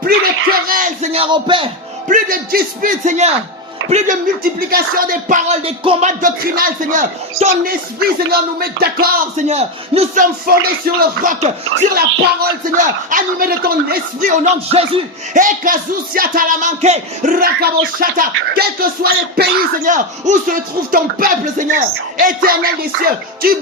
Plus de querelles, Seigneur, au Père. Plus de disputes, Seigneur. Plus de multiplication des paroles, des combats doctrinales, Seigneur. Ton esprit, Seigneur, nous met d'accord, Seigneur. Nous sommes fondés sur le roc, sur la parole, Seigneur. Animés de ton esprit au nom de Jésus. Et Kazousiata la manqué, Rakaboshata. Quels que soient les pays, Seigneur, où se trouve ton peuple, Seigneur. Éternel des cieux, tu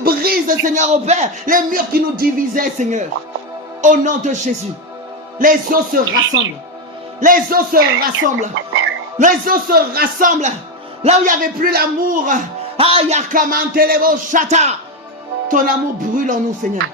brises, Seigneur, au Père, les murs qui nous divisaient, Seigneur. Au nom de Jésus. Les os se rassemblent. Les os se rassemblent. Les os se rassemblent. Là où il n'y avait plus l'amour. Ton amour brûle en nous, Seigneur.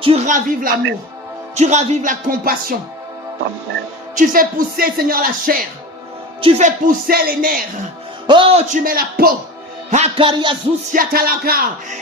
Tu ravives l'amour. Tu ravives la compassion. Tu fais pousser, Seigneur, la chair. Tu fais pousser les nerfs. Oh, tu mets la peau.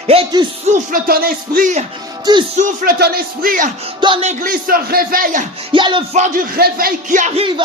Et tu souffles ton esprit. Tu souffles ton esprit. Ton église se réveille. Il y a le vent du réveil qui arrive.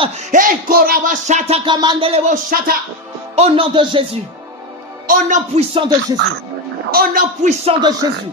Au nom de Jésus. Au nom puissant de Jésus. Au nom puissant de Jésus.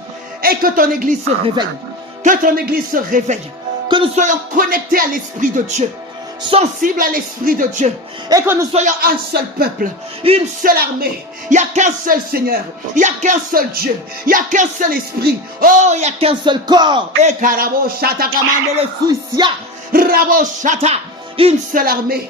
Et que ton église se réveille. Que ton église se réveille. Que nous soyons connectés à l'Esprit de Dieu. Sensibles à l'Esprit de Dieu. Et que nous soyons un seul peuple. Une seule armée. Il n'y a qu'un seul Seigneur. Il n'y a qu'un seul Dieu. Il n'y a qu'un seul Esprit. Oh, il n'y a qu'un seul corps. Et Karabo Shata Kamandele Suisia. Rabo Shata. Une seule armée.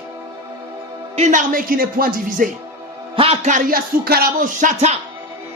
Une armée qui n'est point divisée. Hakariasu Karabo Shata.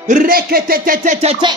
Reketetetetete.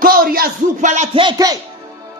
Koriazu Palateke.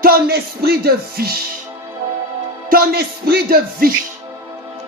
Ton esprit de vie. Ton esprit de vie.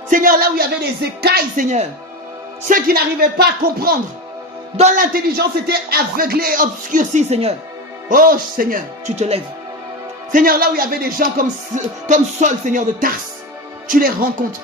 Seigneur, là où il y avait des écailles, Seigneur. Ceux qui n'arrivaient pas à comprendre. Dont l'intelligence était aveuglée et obscurcie, Seigneur. Oh, Seigneur, tu te lèves. Seigneur, là où il y avait des gens comme Saul, Seigneur, de Tarse. Tu les rencontres.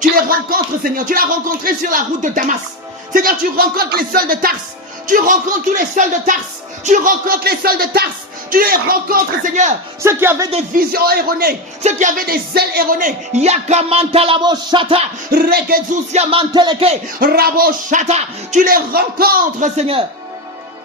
Tu les rencontres, Seigneur. Tu l'as rencontré sur la route de Damas. Seigneur, tu rencontres les Sauls de Tarse. Tu rencontres tous les Sauls de Tarse. Tu rencontres les Sauls de Tarse. Tu les rencontres, Seigneur. Ceux qui avaient des visions erronées. Ceux qui avaient des ailes erronées. Yakamantalabo Shata. Rekezousia Manteleke. Rabo Shata. Tu les rencontres, Seigneur.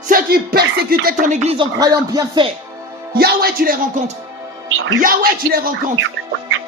Ceux qui persécutaient ton église en croyant bien fait. Yahweh, tu les rencontres. Yahweh, tu les rencontres.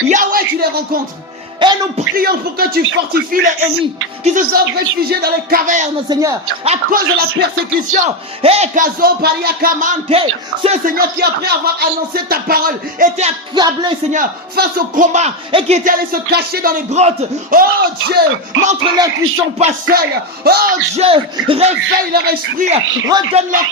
Yahweh, tu les rencontres. Et nous prions pour que tu fortifies les ennemis qui se sont réfugiés dans les cavernes, Seigneur, à cause de la persécution. Et Kazo Paria Kamante, ce Seigneur qui, après avoir annoncé ta parole, était accablé, Seigneur, face au combat et qui était allé se cacher dans les grottes. Oh Dieu, montre-leur qu'ils ne sont pas seuls. Oh Dieu, réveille leur esprit, redonne leur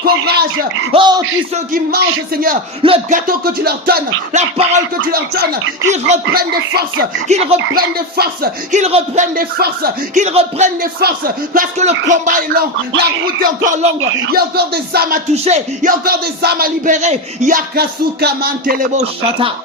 courage. Oh, ceux qui mangent, Seigneur, le gâteau que tu leur donnes, la parole que tu leur donnes, qu'ils reprennent des forces, qu'ils reprennent des forces, qu'ils reprennent des forces, qu'ils reprennent des forces, parce que le combat est long, la route est encore longue, il y a encore des âmes à toucher, il y a encore des âmes à libérer. Yakasuka mantelebo shata.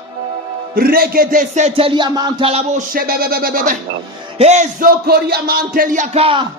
Regede setelia mantalabo shebebebebebe. Ezokoria manteliaka.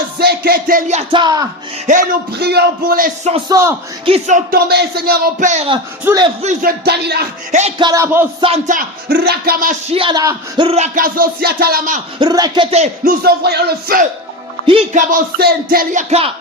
Azeketeliata. Et nous prions pour les chansons qui sont tombés, Seigneur, au Père, sous les ruses de Dalila. Et Karabo Santa, Rakamashiana, Rakazosiatalama, Rekete. Nous envoyons le feu. Ikabo Senteliaka.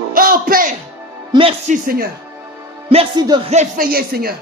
Oh Père, merci, Seigneur. Merci de réveiller, Seigneur.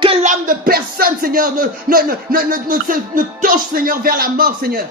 Que l'âme de personne, Seigneur, ne touche, Seigneur, vers la mort, Seigneur.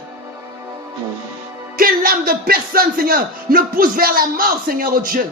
Que l'âme de personne, Seigneur, ne pousse vers la mort, Seigneur, oh Dieu.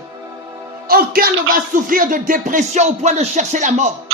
Aucun ne va souffrir de dépression au point de chercher la mort.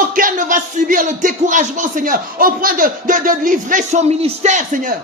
Aucun ne va subir le découragement, Seigneur, au point de livrer son ministère, Seigneur.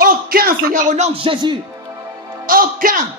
Aucun, Seigneur, au nom de Jésus. Aucun.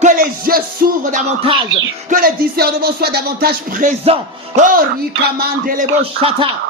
Que les yeux s'ouvrent davantage, que les discernements soient davantage présents. Oh, Rikamandelebo Shata.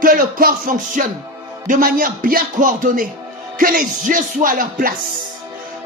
Que le corps fonctionne de manière bien coordonnée. Que les yeux soient à leur place.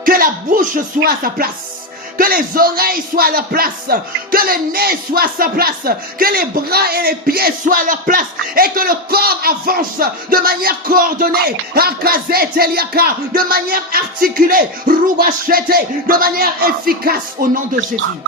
Que la bouche soit à sa place. Que les oreilles soient à leur place, que le nez soit à sa place, que les bras et les pieds soient à leur place et que le corps avance de manière coordonnée, de manière articulée, de manière efficace au nom de Jésus.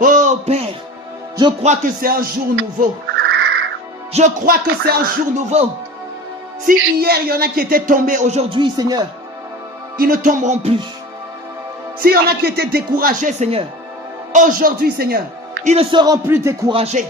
Oh Père, je crois que c'est un jour nouveau. Je crois que c'est un jour nouveau. Si hier, il y en a qui étaient tombés, aujourd'hui, Seigneur, ils ne tomberont plus. S'il y en a qui étaient découragés, Seigneur, aujourd'hui, Seigneur, ils ne seront plus découragés.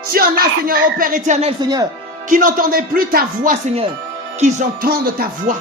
S'il y en a, Seigneur, ô Père éternel, Seigneur, qui n'entendaient plus ta voix, Seigneur, qu'ils entendent ta voix.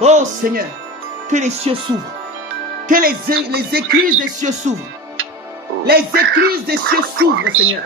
Oh, Seigneur, que les cieux s'ouvrent. Que les écluses des cieux s'ouvrent. Les écluses des cieux s'ouvrent, Seigneur.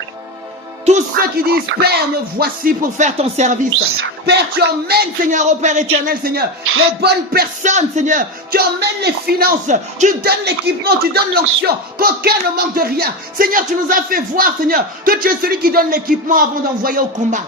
Tous ceux qui disent, Père, me voici pour faire ton service. Père, tu emmènes, Seigneur, au Père éternel, Seigneur, les bonnes personnes, Seigneur. Tu emmènes les finances, tu donnes l'équipement, tu donnes l'onction, qu'aucun ne manque de rien. Seigneur, tu nous as fait voir, Seigneur, que tu es celui qui donne l'équipement avant d'envoyer au combat.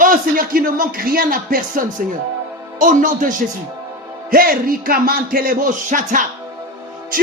Oh, Seigneur, qu'il ne manque rien à personne, Seigneur. Au nom de Jésus. Tu es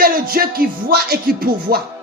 le Dieu qui voit et qui pourvoit.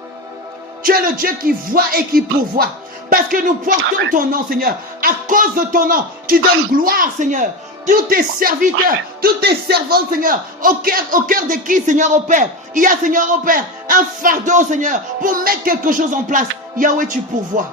Tu es le Dieu qui voit et qui pourvoit. Parce que nous portons ton nom, Seigneur. À cause de ton nom, tu donnes gloire, Seigneur. Tous tes serviteurs, toutes tes servantes, Seigneur, au cœur de qui, Seigneur, au Père, il y a, Seigneur, au Père, un fardeau, Seigneur, pour mettre quelque chose en place. Yahweh, tu pourvois.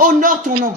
Honore ton nom.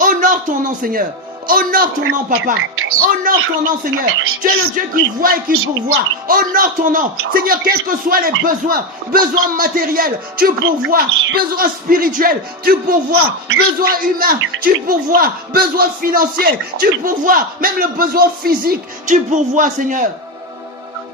Honore ton nom, Seigneur. Honore ton nom, Papa. Honore ton nom, Seigneur. Tu es le Dieu qui voit et qui pourvoit. Honore ton nom. Seigneur, quels que soient les besoins, besoins matériels, tu pourvois. Besoins spirituels, tu pourvois. Besoins humains, tu pourvois. Besoins financiers, tu pourvois. Même le besoin physique, tu pourvois, Seigneur.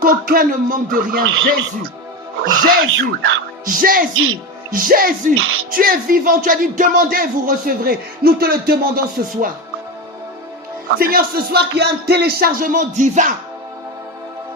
Qu'aucun ne manque de rien. Jésus, Jésus, Jésus, Jésus, tu es vivant. Tu as dit, demandez, vous recevrez. Nous te le demandons ce soir. Seigneur, ce soir, qu'il y a un téléchargement divin.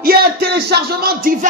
Il y a un téléchargement divin.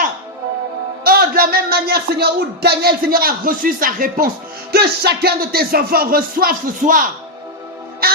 Oh, de la même manière, Seigneur, où Daniel, Seigneur, a reçu sa réponse. Que chacun de tes enfants reçoive ce soir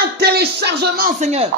un téléchargement, Seigneur.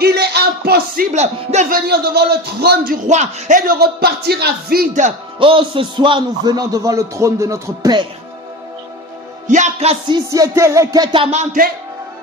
Il est impossible de venir devant le trône du roi et de repartir à vide. Oh, ce soir, nous venons devant le trône de notre Père.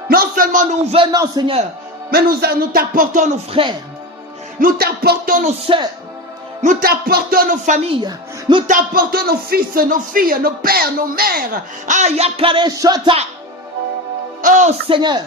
Non seulement nous venons, Seigneur, mais nous t'apportons nos frères, nous t'apportons nos sœurs, nous t'apportons nos familles, nous t'apportons nos fils, nos filles, nos pères, nos mères. Ayakare Shota. Oh Seigneur,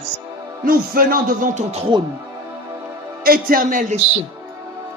nous venons devant ton trône, éternel des cieux.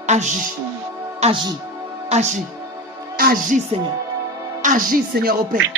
Agis, agis, agis, agis Seigneur, agis Seigneur au Père.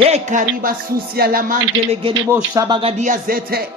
E kariba susia la mante le gedebo shabagadia zete.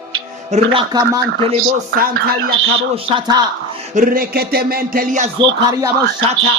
Rakamante lebo santalia kabo shata. Rekete mentelia zokaria bo shata.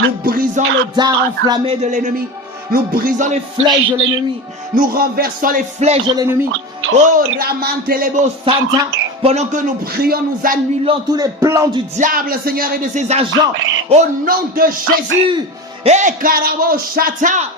Nous brisons le dard enflammé de l'ennemi. Nous brisons les flèches de l'ennemi. Nous renversons les flèches de l'ennemi. Oh ramante lebo santa. Pendant que nous prions, nous annulons tous les plans du diable, Seigneur, et de ses agents. Au nom de Jésus. E karabo shata.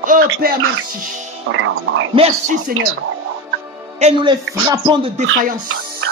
Oh Père, merci. Merci Seigneur. Et nous les frappons de défaillance.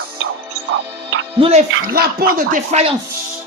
Nous les frappons de défaillance.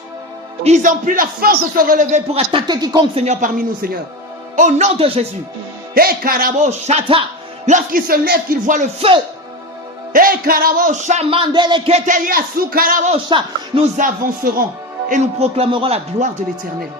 Ils n'ont plus la force de se relever pour attaquer quiconque, Seigneur, parmi nous, Seigneur. Au nom de Jésus. Et Karabo Shata. Lorsqu'ils se lèvent, qu'ils voient le feu. Et Karabo Shamandele Ketelia Sou Karabo Sha. Nous avancerons et nous proclamerons la gloire de l'Éternel.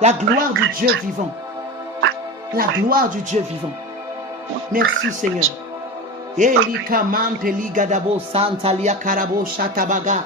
La gloire du Dieu vivant. La gloire du Dieu vivant. Merci Seigneur. Elika mante liga dabo santa lia karabo shatabaga.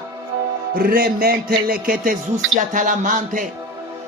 Remente lekete zusia talamante.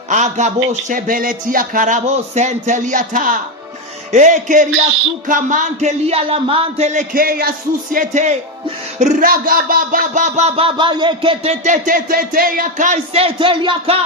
Agabo shebeletia karabo senteliata. Ekeria sukamante lia lamante lekeya susiete. Ragababa yekete te yakai seteliaka.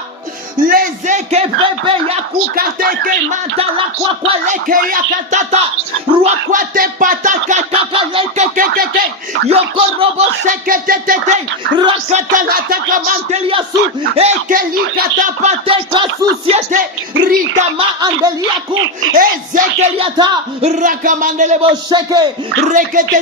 Les ekepepe yakukate ke manta la kwa leke yakatata. Ruakwa te pataka kaka leke keke. Yoko robo sekete te. Rakata lataka manteliasu. Ekelikata pate ka susiete. Rikama andeliaku. Ezekeliata. Rakamandele bo seke. Rekete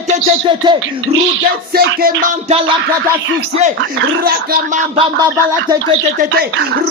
te. Rude seke manta la kata susie. Rakamambamba la te.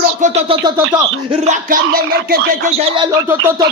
Rokototototo, rakanele keke ya lotototo,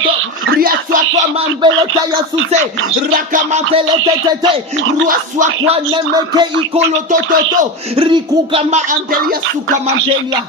riaswa kwa mambele kaya suse, rakamantele tete, ruaswa kwa nemeke ikolotototo, rikukama antelia sukamantelia,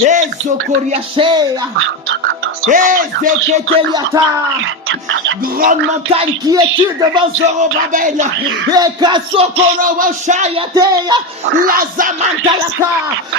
ezokoriashea, ezeketeliata, grande montagne qui est-tu devant Zorobabel, ekasokorobo shayatea, lazamantalaka,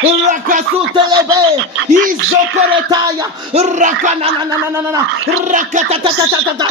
rakasutelebe, Izokoretaya, Rakanananana, Rakatatata.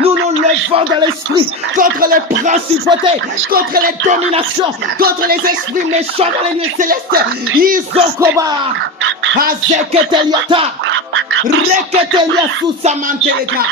Nous nous levons dans l'esprit contre les principautés, contre les dominations, contre les esprits méchants dans les lieux célestes. Izokoba, Azeketeliata, Reketelia Susamanteleka,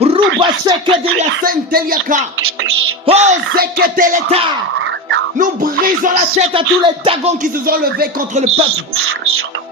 Rubasekedelia Senteliaka, Ozeketeleta. Nous brisons la tête à tous les dragons qui se sont levés contre le peuple.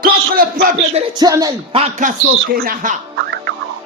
Contre le peuple de l'Éternel. Akasokenaha.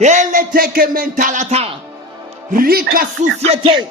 Eleteke mentalata. Rika souciété.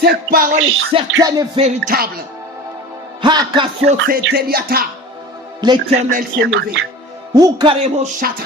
Cette parole est certaine et véritable. Akasoteliata. L'Éternel s'est levé. Ukaremo shata.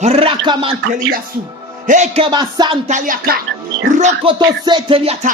Rakamanteliasu. Ekebasantaliaka. Rokotoseteliata.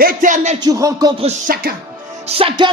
Éternel, tu rencontres chacun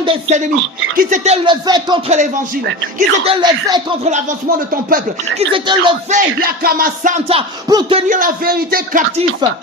des ennemis qui s'étaient levés contre l'évangile, qui s'étaient levés contre l'avancement de ton peuple, qui s'étaient levés, Yakama Santa, pour tenir la vérité captive.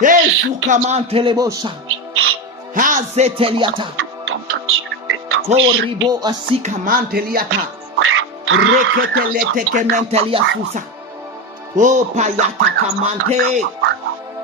Et Soukaman Telebosha, Hazeteliata, Koribo Asikaman Teliata, Reketelete Kementelia Fusa, O Payata Kamante,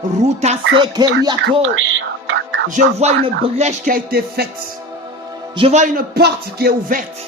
Ruta Sekeliato. Je vois une brèche qui a été faite. Je vois une porte qui est ouverte.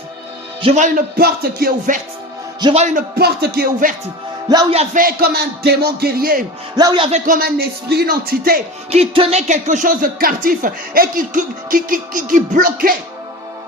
Je vois une porte qui est ouverte. Je vois une porte qui est ouverte. Là où il y avait comme un démon guerrier. Là où il y avait comme un esprit, une entité qui tenait quelque chose de captif et qui bloquait.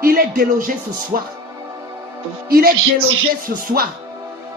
Il est délogé ce soir. Il est délogé ce soir.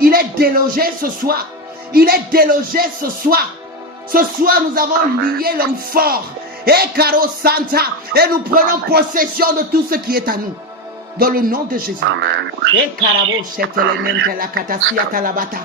Il est délogé ce soir. Il est délogé ce soir. Ce soir, nous avons lié l'homme fort. Et Caro Santa, et nous prenons possession de tout ce qui est à nous. Dans le nom de Jésus. Et Carabo Shetelement la Katasia Talabata.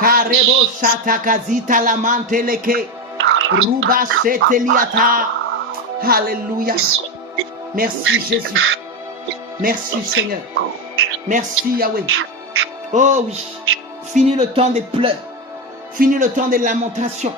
Karebo shatakazita la manteleke. Ruba sheteliata. Alléluia. Merci Jésus. Merci Seigneur. Merci Yahweh. Oh oui. Fini le temps des pleurs. Fini le temps des lamentations.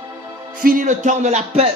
Fini le temps de la peur.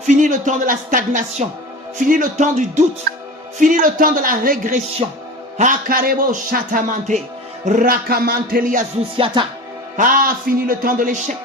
Fini le temps de la stagnation. Fini le temps du doute. Fini le temps de la régression. Akarebo shatamante. Rakamantelia zusiata. Ah, fini le temps de l'échec.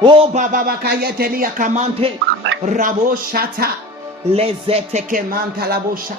Oh, Baba Kayeteli Akamante. Rabo shata. Les etekemanta la bosha.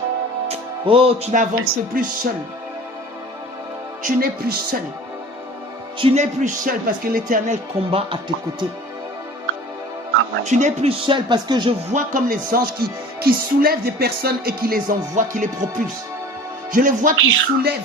Oh, tu n'avances plus seul. Tu n'es plus seul. Tu n'es plus seul parce que l'Éternel combat à tes côtés. Tu n'es plus seul parce que je vois comme les anges qui soulèvent des personnes et qui les envoient, qui les propulsent. Je les vois qui soulèvent.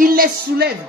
Il les soulève.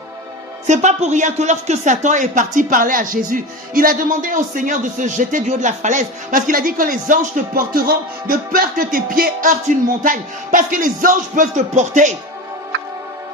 C'est pas pour rien que lorsque Satan est parti parler à Jésus, il a demandé au Seigneur de se jeter du haut de la falaise. Parce qu'il a dit que les anges te porteront de peur que tes pieds heurtent une montagne. Parce que les anges peuvent te porter.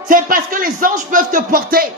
C'est parce que les anges peuvent te porter.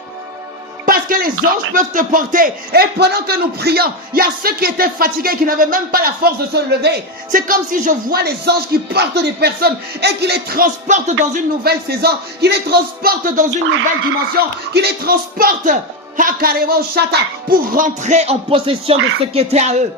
Parce que les anges peuvent te porter. Et pendant que nous prions, il y a ceux qui étaient fatigués, qui n'avaient même pas la force de se lever. C'est comme si je vois les anges qui portent des personnes et qui les transportent dans une nouvelle saison, qui les transportent dans une nouvelle dimension, qui les transportent pour rentrer en possession de ce qui était à eux.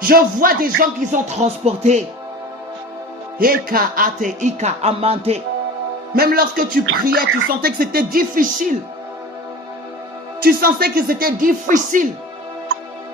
Je vois des gens qui sont transportés. Même lorsque tu priais, tu sentais que c'était difficile. Tu sentais que c'était difficile.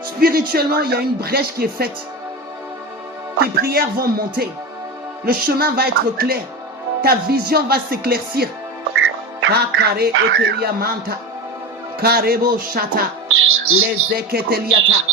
Spirituellement, il y a une brèche qui est faite. Tes prières vont monter. Le chemin va être clair. Ta vision va s'éclaircir. Karebo shata. Les eketeliata.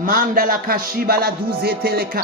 Mandala kashiba la douze teleka.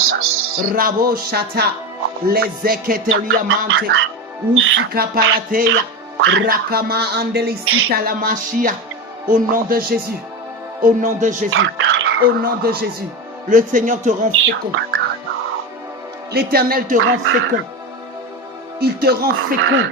Rabo shata. Les eketeliamante. Usika palateya. Rakama andelisita la machia. Au nom de Jésus, au nom de Jésus, au nom de Jésus, le Seigneur te rend fécond. L'Éternel te rend fécond. Il te rend fécond.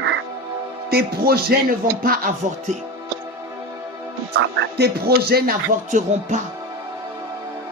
Tes projets ne vont pas avorter. Tes projets n'avorteront pas.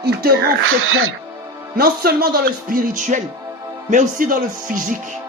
Il te rend fécond. Non seulement dans le spirituel, mais aussi dans le physique.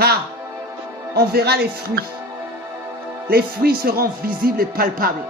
Ah, on verra les fruits. Les fruits seront visibles et palpables.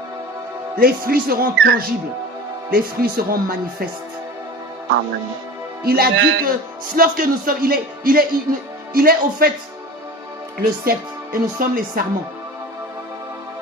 Les fruits seront tangibles. Les fruits seront manifestes. Amen. Il a dit que lorsque nous sommes, il est au fait le sceptre et nous sommes les sarments.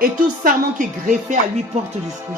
Et tout sarment qui est greffé à lui porte du fruit.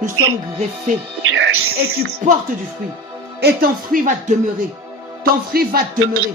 Nous sommes greffés et tu portes du fruit. Et ton fruit va demeurer. Ton fruit va demeurer.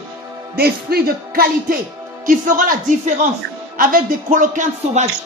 Des fruits de qualité qui feront la différence. Avec des coloquintes sauvages,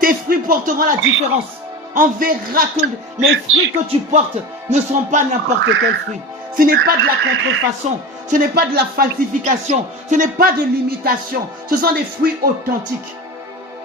tes fruits porteront la différence. On verra que les fruits que tu portes ne sont pas n'importe quel fruit. Ce n'est pas de la contrefaçon, ce n'est pas de la falsification, ce n'est pas de l'imitation. Ce sont des fruits authentiques.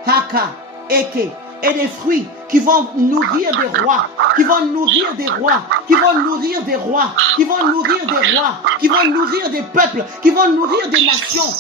Haka, Eke, et des fruits qui vont nourrir des rois, qui vont nourrir des rois, qui vont nourrir des rois, qui vont nourrir des rois, qui vont nourrir des peuples, qui vont nourrir des nations.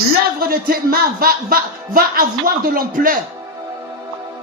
L'œuvre de tes mains va avoir de l'ampleur.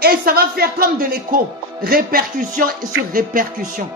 Et ça va faire comme de l'écho. Répercussion sur répercussion.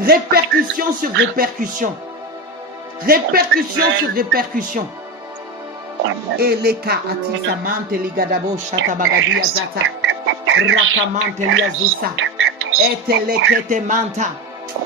Répercussion sur répercussion. Répercussion sur répercussion. Et les cas atisamante ligadabo shatabagadia zata. Rakamante liazusa. Et telekete manta.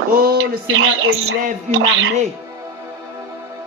Oh, le Seigneur élève une armée.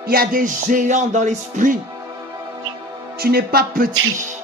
Il y a des géants dans l'esprit. Tu n'es pas petit.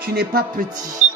Tu n'es pas petit.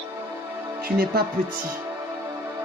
Tu n'es pas petit.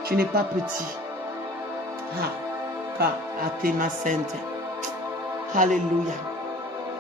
Tu n'es pas petit. Ah, atema sente. Alléluia.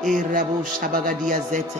Et rabo shabagadia zete.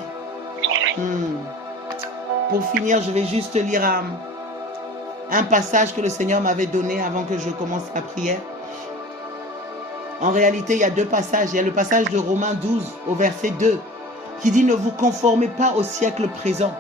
Pour finir, je vais juste lire un passage que le Seigneur m'avait donné avant que je commence la prière. En réalité, il y a deux passages. Il y a le passage de Romains 12 au verset 2 qui dit « Ne vous conformez pas au siècle présent,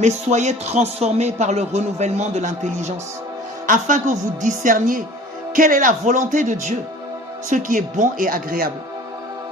mais soyez transformés par le renouvellement de l'intelligence, afin que vous discerniez quelle est la volonté de Dieu, ce qui est bon et agréable. »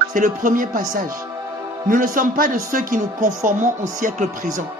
C'est le premier passage. Nous ne sommes pas de ceux qui nous conformons au siècle présent.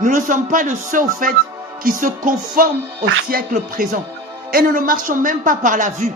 Nous ne sommes pas de ceux, au fait, qui se conforment au siècle présent. Et nous ne marchons même pas par la vue.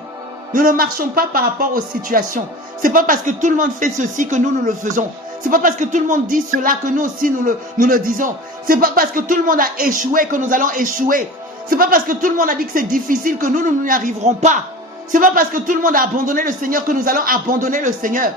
Nous ne marchons pas par rapport aux situations. Ce n'est pas parce que tout le monde fait ceci que nous le faisons. Ce n'est pas parce que tout le monde dit cela que nous aussi nous le disons. Ce n'est pas parce que tout le monde a échoué que nous allons échouer. Ce n'est pas parce que tout le monde a dit que c'est difficile que nous n'y arriverons pas. Ce n'est pas parce que tout le monde a abandonné le Seigneur que nous allons abandonner le Seigneur.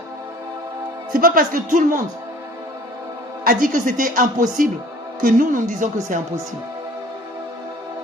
Ce n'est pas parce que tout le monde a dit que c'était impossible que nous disons que c'est impossible.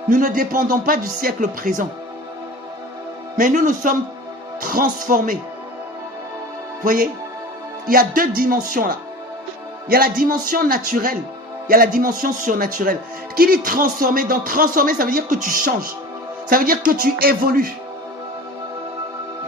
Nous ne dépendons pas du siècle présent. Mais nous sommes transformés. Vous voyez? Il y a deux dimensions là. Il y a la dimension naturelle. Il y a la dimension surnaturelle. Qui dit transformer? Dans transformer, ça veut dire que tu changes. Ça veut dire que tu évolues.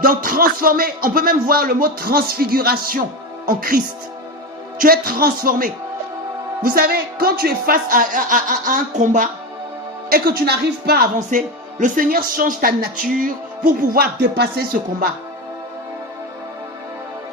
Dans transformer, on peut même voir le mot transfiguration en Christ. Tu es transformé. Vous savez, quand tu es face à un combat et que tu n'arrives pas à avancer, le Seigneur change ta nature pour pouvoir dépasser ce combat.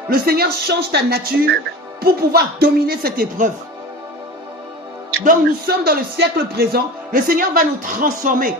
Le Seigneur change ta nature pour pouvoir dominer cette épreuve. Donc nous sommes dans le siècle présent. Le Seigneur va nous transformer.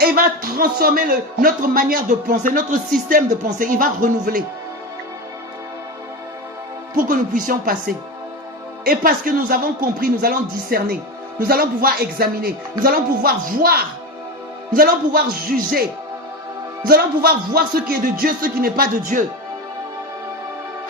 Et il va transformer notre manière de penser, notre système de pensée. Il va renouveler. Pour que nous puissions passer. Et parce que nous avons compris, nous allons discerner. Nous allons pouvoir examiner. Nous allons pouvoir voir. Nous allons pouvoir juger. Nous allons pouvoir voir ce qui est de Dieu, ce qui n'est pas de Dieu.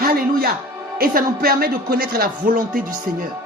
Alléluia. Et ça nous permet de connaître la volonté du Seigneur.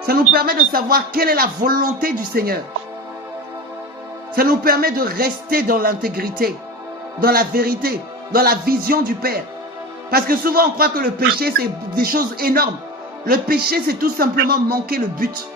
Ça nous permet de savoir quelle est la volonté du Seigneur. Ça nous permet de rester dans l'intégrité, dans la vérité, dans la vision du Père. Parce que souvent on croit que le péché c'est des choses énormes. Le péché c'est tout simplement manquer le but.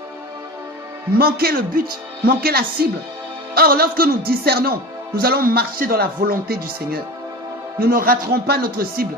Manquer le but, manquer la cible. Or lorsque nous discernons, nous allons marcher dans la volonté du Seigneur. Nous ne raterons pas notre cible.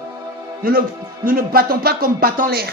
Nous ne battons pas comme battant l'air.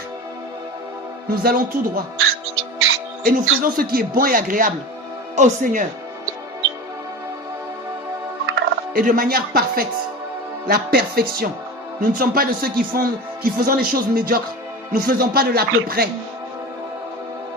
Nous allons tout droit. Et nous faisons ce qui est bon et agréable au Seigneur. Et de manière parfaite. La perfection. Nous ne sommes pas de ceux qui faisons les choses médiocres. Nous ne faisons pas de l'à peu près.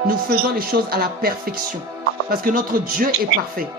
Nous faisons les choses à la perfection. Parce que notre Dieu est parfait.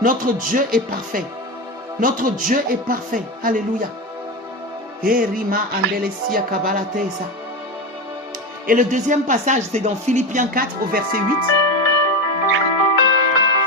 Notre Dieu est parfait. Notre Dieu est parfait. Alléluia. Et le deuxième passage, c'est dans Philippiens 4 au verset 8.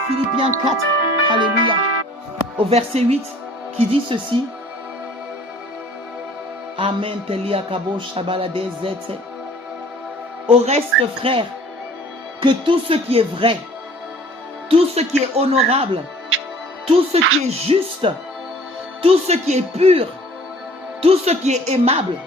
Philippiens 4, alléluia. Au verset 8, qui dit ceci. Amen. Au reste, frères, que tout ce qui est vrai, tout ce qui est honorable, tout ce qui est juste, tout ce qui est pur, tout ce qui est aimable,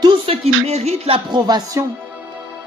tout ce qui mérite l'approbation,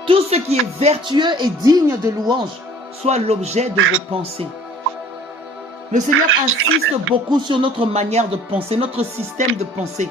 tout ce qui est vertueux et digne de louange, soit l'objet de vos pensées. Le Seigneur insiste beaucoup sur notre manière de penser, notre système de pensée.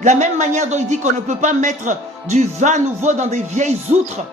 De la même manière dont il dit qu'on ne peut pas mettre du vin nouveau dans des vieilles outres.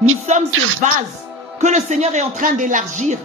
Nous sommes ces vases que le Seigneur est en train d'élargir.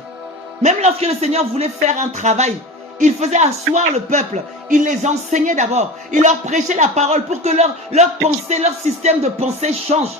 Même lorsque le Seigneur voulait faire un travail, il faisait asseoir le peuple. Il les enseignait d'abord. Il leur prêchait la parole pour que leur pensée, leur système de pensée change.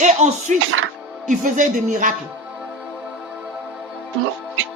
Et ensuite, il faisait des miracles.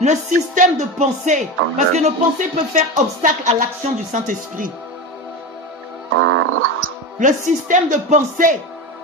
Le système de pensée, parce que nos pensées peuvent faire obstacle à l'action du Saint-Esprit. Le système de pensée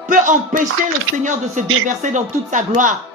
peut empêcher le Seigneur de se déverser dans toute sa gloire.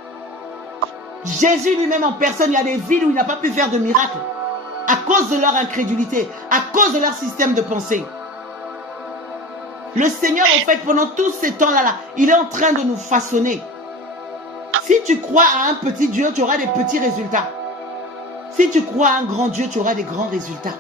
Jésus lui-même en personne, il y a des villes où il n'a pas pu faire de miracles à cause de leur incrédulité, à cause de leur système de pensée. Le Seigneur, en fait, pendant tous ces temps-là, il est en train de nous façonner. Si tu crois à un petit Dieu, tu auras des petits résultats. Si tu crois à un grand Dieu, tu auras des grands résultats.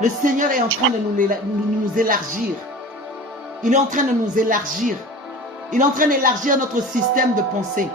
Le Seigneur est en train de nous élargir. Il est en train de nous élargir. Il est en train d'élargir notre système de pensée.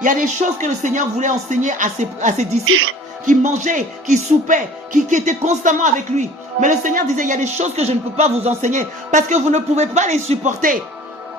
Il y a des choses que le Seigneur voulait enseigner à ses disciples qui mangeaient, qui soupaient, qui étaient constamment avec lui. Mais le Seigneur disait, il y a des choses que je ne peux pas vous enseigner parce que vous ne pouvez pas les supporter.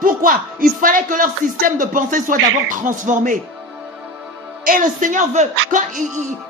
Pourquoi? Il fallait que leur système de pensée soit d'abord transformé. Et le Seigneur veut, quand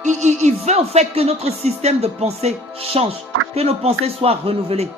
il veut en fait que notre système de pensée change, que nos pensées soient renouvelées.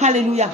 Alléluia.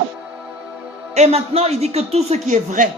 Et maintenant, il dit que tout ce qui est vrai,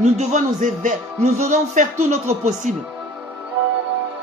nous devons faire tout notre possible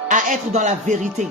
à être dans la vérité,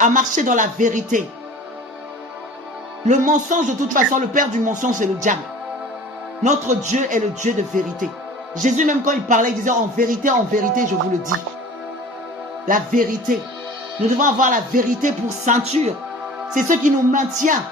à marcher dans la vérité. Le mensonge, de toute façon, le père du mensonge, c'est le diable. Notre Dieu est le Dieu de vérité. Jésus, même quand il parlait, il disait en vérité, je vous le dis. La vérité. Nous devons avoir la vérité pour ceinture. C'est ce qui nous maintient.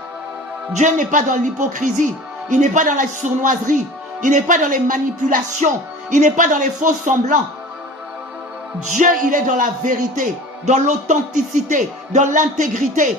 Dieu n'est pas dans l'hypocrisie. Il n'est pas dans la sournoiserie. Il n'est pas dans les manipulations. Il n'est pas dans les faux semblants. Dieu, il est dans la vérité, dans l'authenticité, dans l'intégrité.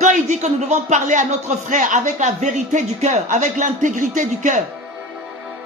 Quand il dit que nous devons parler à notre frère avec la vérité du cœur, avec l'intégrité du cœur,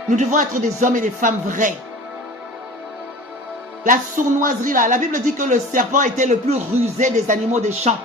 nous devons être des hommes et des femmes vrais. La sournoiserie, là, la Bible dit que le serpent était le plus rusé des animaux des champs.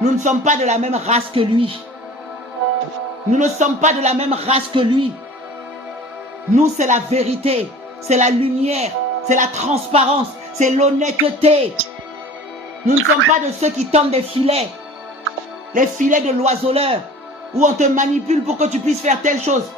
Nous ne sommes pas de la même race que lui. Nous ne sommes pas de la même race que lui. Nous, c'est la vérité, c'est la lumière, c'est la transparence, c'est l'honnêteté. Nous ne sommes pas de ceux qui tendent des filets. Les filets de l'oiseleur, où on te manipule pour que tu puisses faire telle chose.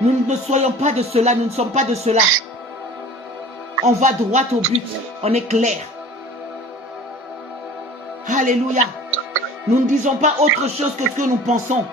Nous ne soyons pas de cela, nous ne sommes pas de cela. On va droit au but, on est clair. Alléluia. Nous ne disons pas autre chose que ce que nous pensons.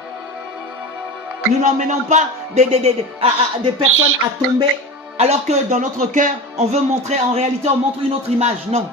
Nous n'emmenons pas des personnes à tomber, alors que dans notre cœur, on veut montrer, en réalité, on montre une autre image. Non.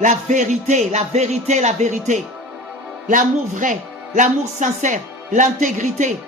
La vérité, la vérité, la vérité. L'amour vrai, l'amour sincère, l'intégrité.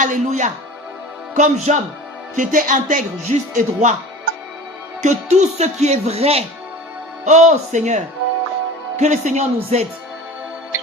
Alléluia. Comme Job, qui était intègre, juste et droit. Que tout ce qui est vrai, oh Seigneur, que le Seigneur nous aide.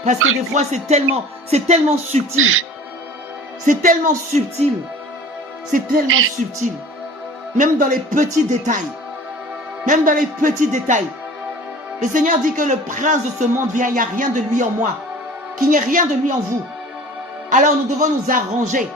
Parce que des fois, c'est tellement subtil. C'est tellement subtil. C'est tellement subtil. Même dans les petits détails. Même dans les petits détails. Le Seigneur dit que le prince de ce monde vient, il n'y a rien de lui en moi. Qu'il n'y ait rien de lui en vous. Alors nous devons nous arranger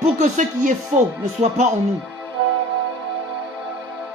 pour que ce qui est faux ne soit pas en nous.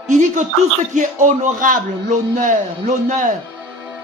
Il dit que tout ce qui est honorable, l'honneur,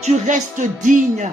tu restes digne.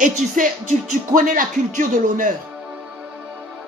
Et tu sais, tu connais la culture de l'honneur.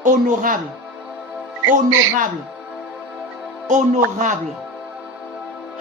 Honorable, honorable, honorable.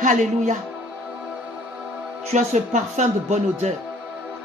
Alléluia. Tu as ce parfum de bonne odeur.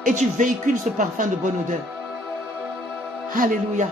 Et tu véhicules ce parfum de bonne odeur. Alléluia.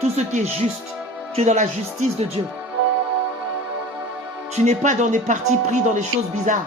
Tout ce qui est juste, tu es dans la justice de Dieu. Tu n'es pas dans des partis pris dans des choses bizarres.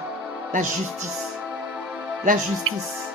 La justice. La justice.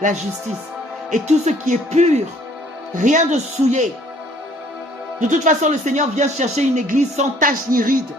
La justice. Et tout ce qui est pur. Rien de souillé. De toute façon, le Seigneur vient chercher une église sans tache ni ride.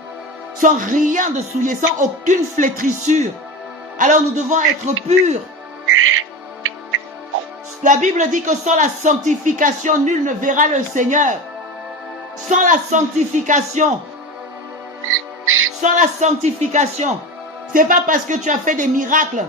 Sans rien de souillé, sans aucune flétrissure. Alors nous devons être purs. La Bible dit que sans la sanctification, nul ne verra le Seigneur. Sans la sanctification. Sans la sanctification. Ce n'est pas parce que tu as fait des miracles.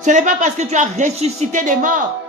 Ce n'est pas parce que tu as ressuscité des morts.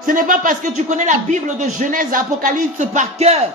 Ce n'est pas parce que tu connais la Bible de Genèse à Apocalypse par cœur.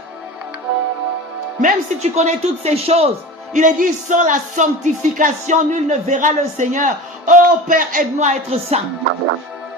Même si tu connais toutes ces choses, il est dit sans la sanctification, nul ne verra le Seigneur. Oh Père, aide-nous à être saints.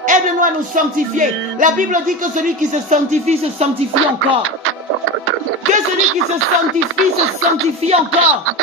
Aide-nous à nous sanctifier. La Bible dit que celui qui se sanctifie encore. Que celui qui se sanctifie encore.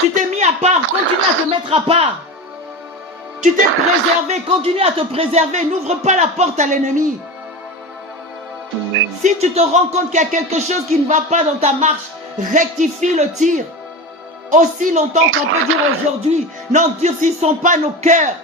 Tu t'es mis à part, continue à te mettre à part. Tu t'es préservé, continue à te préserver. N'ouvre pas la porte à l'ennemi. Si tu te rends compte qu'il y a quelque chose qui ne va pas dans ta marche, rectifie le tir. Aussi longtemps qu'on peut dire aujourd'hui, n'endurcissons pas nos cœurs.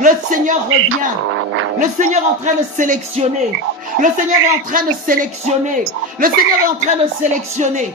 Le Seigneur revient. Le Seigneur est en train de sélectionner. Le Seigneur est en train de sélectionner. Le Seigneur est en train de sélectionner.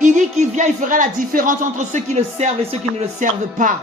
Il dit qu'il vient, il fera la différence entre ceux qui le servent et ceux qui ne le servent pas.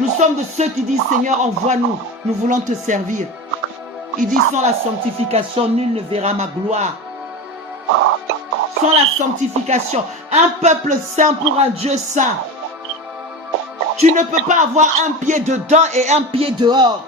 Nous sommes de ceux qui disent, Seigneur, envoie-nous. Nous voulons te servir. Il dit, sans la sanctification, nul ne verra ma gloire. Sans la sanctification, un peuple saint pour un Dieu saint. Tu ne peux pas avoir un pied dedans et un pied dehors.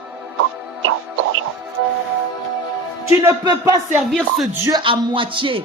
Tu ne peux pas servir ce Dieu à moitié.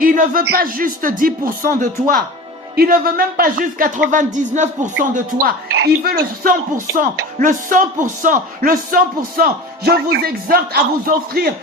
Il ne veut pas juste 10% de toi. Il ne veut même pas juste 99% de toi. Il veut le 100%, le 100%, le 100%. Je vous exhorte à vous offrir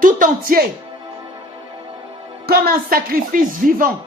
tout entier, comme un sacrifice vivant,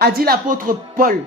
a dit l'apôtre Paul.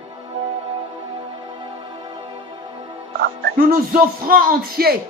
Nous nous offrons entier.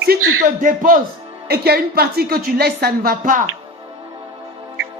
Si tu te déposes et qu'il y a une partie que tu laisses, ça ne va pas.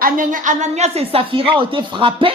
Ananias et Saphira ont été frappés.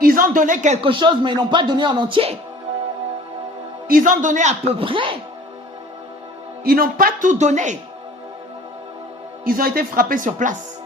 Ils ont donné quelque chose, mais ils n'ont pas donné en entier. Ils ont donné à peu près. Ils n'ont pas tout donné. Ils ont été frappés sur place.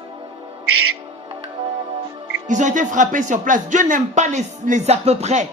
Ils ont été frappés sur place. Dieu n'aime pas les à peu près.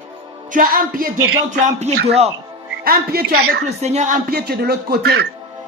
Tu as un pied dedans, tu as un pied dehors. Un pied, tu es avec le Seigneur, un pied, tu es de l'autre côté.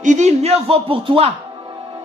Il dit, mieux vaut pour toi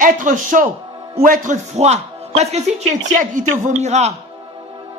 être chaud ou être froid. Parce que si tu es tiède, il te vomira.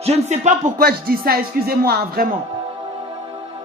Je ne sais pas pourquoi je dis ça, excusez-moi, hein, vraiment.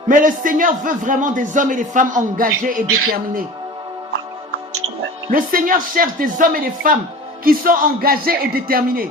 Mais le Seigneur veut vraiment des hommes et des femmes engagés et déterminés. Le Seigneur cherche des hommes et des femmes qui sont engagés et déterminés.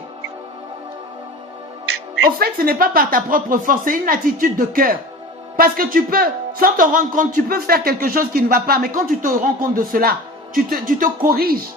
Au fait, ce n'est pas par ta propre force, c'est une attitude de cœur. Parce que tu peux, sans te rendre compte, tu peux faire quelque chose qui ne va pas. Mais quand tu te rends compte de cela, tu te corriges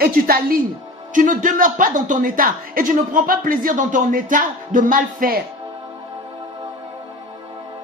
et tu t'alignes. Tu ne demeures pas dans ton état et tu ne prends pas plaisir dans ton état de mal faire.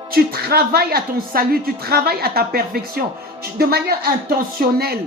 Tu travailles à ton salut, tu travailles à ta perfection, de manière intentionnelle.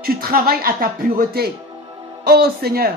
Tu travailles à ta pureté. Oh Seigneur,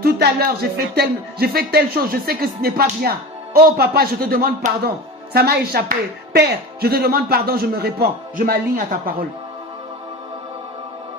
tout à l'heure j'ai fait telle chose, je sais que ce n'est pas bien. Oh papa, je te demande pardon, ça m'a échappé. Père, je te demande pardon, je me répands, je m'aligne à ta parole.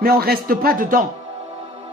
Mais on ne reste pas dedans.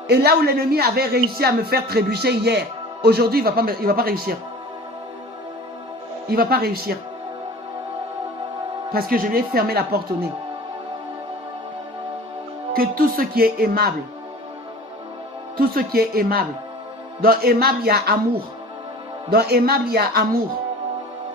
Et là où l'ennemi avait réussi à me faire trébucher hier, aujourd'hui, il ne va pas réussir. Il ne va pas réussir. Parce que je lui ai fermé la porte au nez. Que tout ce qui est aimable, tout ce qui est aimable, dans aimable, il y a amour. Dans aimable, il y a amour.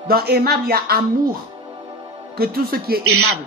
Dans aimable, il y a amour. Que tout ce qui est aimable,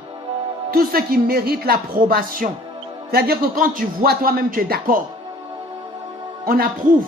tout ce qui mérite l'approbation. C'est-à-dire que quand tu vois toi-même, tu es d'accord. On approuve,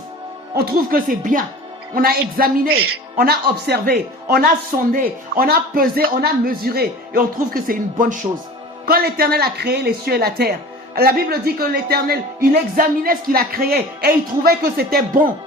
on trouve que c'est bien. On a examiné, on a observé, on a sondé, on a pesé, on a mesuré. Et on trouve que c'est une bonne chose. Quand l'Éternel a créé les cieux et la terre, la Bible dit que l'Éternel, il examinait ce qu'il a créé et il trouvait que c'était bon.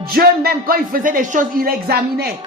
Dieu même, quand il faisait des choses, il examinait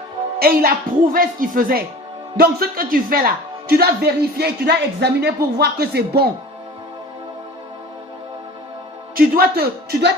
et il approuvait ce qu'il faisait. Donc ce que tu fais là, tu dois vérifier, tu dois examiner pour voir que c'est bon. Tu dois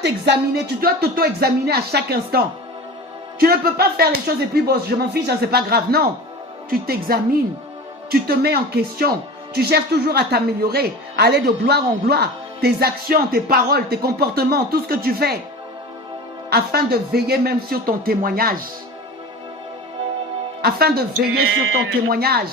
t'examiner, tu dois t'auto-examiner à chaque instant. Tu ne peux pas faire les choses et puis bon, je m'en fiche, ça c'est pas grave. Non, tu t'examines, tu te mets en question, tu cherches toujours à t'améliorer, à aller de gloire en gloire. Tes actions, tes paroles, tes comportements, tout ce que tu fais, afin de veiller même sur ton témoignage. Afin de veiller sur ton témoignage.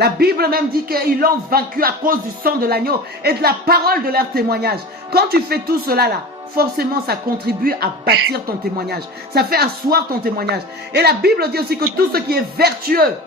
La Bible même dit qu'ils l'ont vaincu à cause du sang de l'agneau et de la parole de leur témoignage. Quand tu fais tout cela là, forcément ça contribue à bâtir ton témoignage. Ça fait asseoir ton témoignage. Et la Bible dit aussi que tout ce qui est vertueux,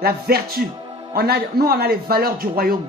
la vertu, nous on a les valeurs du royaume.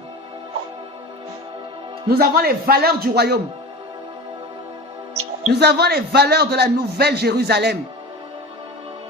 Nous avons les valeurs du royaume. Nous avons les valeurs de la nouvelle Jérusalem.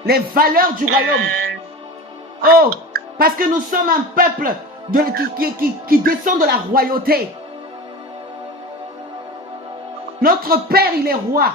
Les valeurs du royaume. Oh! Parce que nous sommes un peuple qui descend de la royauté. Notre Père, il est roi.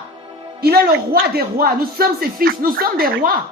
Il est le roi des rois. Nous sommes ses fils. Nous sommes des rois.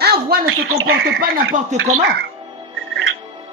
Un roi ne se comporte pas n'importe comment.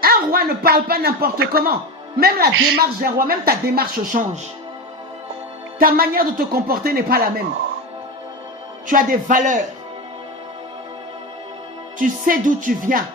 Un roi ne parle pas n'importe comment. Même la démarche d'un roi, même ta démarche change. Ta manière de te comporter n'est pas la même. Tu as des valeurs. Tu sais d'où tu viens.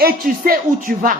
Et tu sais où tu vas.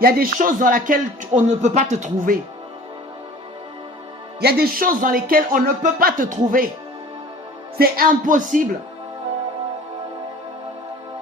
Il y a des choses dans lesquelles on ne peut pas te trouver. Il y a des choses dans lesquelles on ne peut pas te trouver. C'est impossible.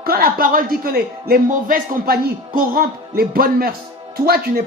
Quand la parole dit que les mauvaises compagnies corrompent les bonnes mœurs, toi tu ne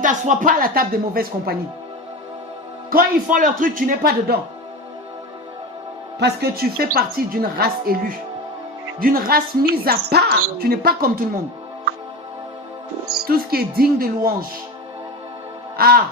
t'assois pas à la table des mauvaises compagnies. Quand ils font leur truc, tu n'es pas dedans. Parce que tu fais partie d'une race élue. D'une race mise à part. Tu n'es pas comme tout le monde. Tout ce qui est digne de louange. Ah,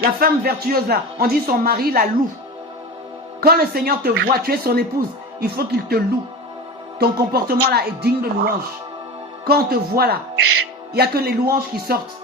La femme vertueuse là, on dit son mari la loue. Quand le Seigneur te voit, tu es son épouse, il faut qu'il te loue. Ton comportement là est digne de louange. Quand on te voit là, il n'y a que les louanges qui sortent.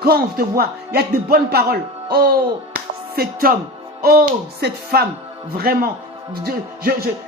Quand on te voit, il n'y a que des bonnes paroles. Oh, cet homme, oh, cette femme, vraiment,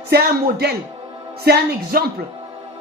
c'est un modèle, c'est un exemple.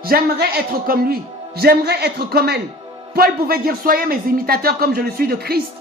J'aimerais être comme lui, j'aimerais être comme elle. Paul pouvait dire, soyez mes imitateurs comme je le suis de Christ.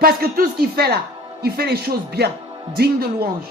Parce que tout ce qu'il fait là, il fait les choses bien, dignes de louange.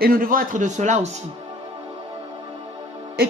Et nous devons être de cela aussi. Et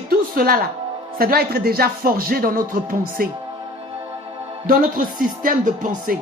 tout cela là, ça doit être déjà forgé dans notre pensée. Dans notre système de pensée.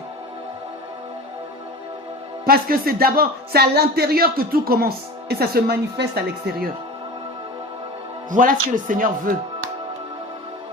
Parce que c'est d'abord, c'est à l'intérieur que tout commence. Et ça se manifeste à l'extérieur. Voilà ce que le Seigneur veut.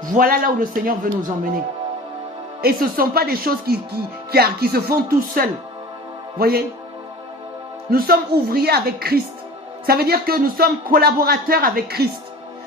Voilà là où le Seigneur veut nous emmener. Et ce ne sont pas des choses qui se font tout seuls. Voyez? Nous sommes ouvriers avec Christ. Ça veut dire que nous sommes collaborateurs avec Christ.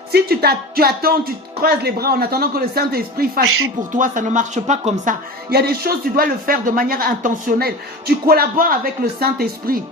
Si tu attends, tu croises les bras en attendant que le Saint-Esprit fasse tout pour toi, ça ne marche pas comme ça. Il y a des choses, tu dois le faire de manière intentionnelle. Tu collabores avec le Saint-Esprit.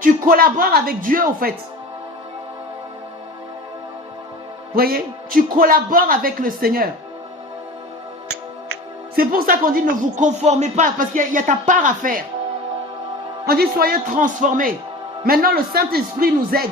Tu collabores avec Dieu, en fait. Voyez? Tu collabores avec le Seigneur. C'est pour ça qu'on dit ne vous conformez pas, parce qu'il y a ta part à faire. On dit soyez transformés. Maintenant, le Saint-Esprit nous aide.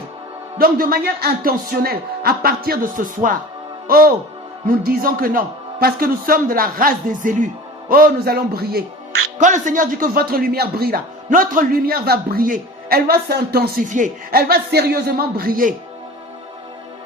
Donc, de manière intentionnelle, à partir de ce soir, oh, nous disons que non, parce que nous sommes de la race des élus. Oh, nous allons briller. Quand le Seigneur dit que votre lumière brille là, notre lumière va briller. Elle va s'intensifier. Elle va sérieusement briller.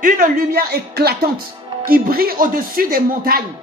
Une lumière éclatante qui brille au-dessus des montagnes.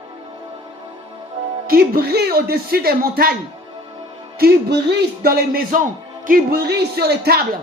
Qui brille au-dessus des montagnes. Qui brille dans les maisons. Qui brille sur les tables.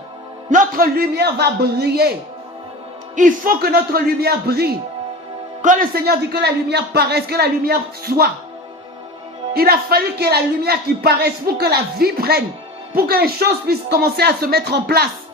Notre lumière va briller. Il faut que notre lumière brille. Quand le Seigneur dit que la lumière paraisse, que la lumière soit, il a fallu qu'il y ait la lumière qui paraisse pour que la vie prenne, pour que les choses puissent commencer à se mettre en place.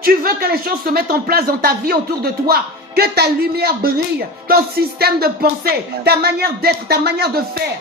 Tu veux que les choses se mettent en place dans ta vie autour de toi, que ta lumière brille, ton système de pensée, ta manière d'être, ta manière de faire.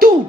Tout.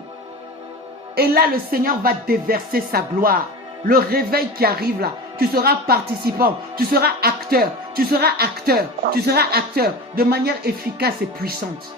Et là, le Seigneur va déverser sa gloire. Le réveil qui arrive là, tu seras participant, tu seras acteur, tu seras acteur, tu seras acteur de manière efficace et puissante.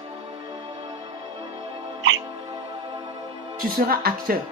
Tu seras acteur.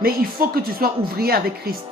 Mais il faut que tu sois ouvrier avec Christ.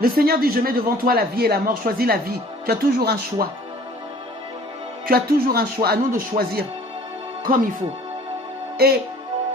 Le Seigneur dit, je mets devant toi la vie et la mort, choisis la vie. Tu as toujours un choix. Tu as toujours un choix, à nous de choisir comme il faut. Et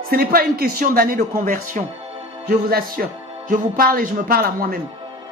ce n'est pas une question d'année de conversion. Je vous assure, je vous parle et je me parle à moi-même.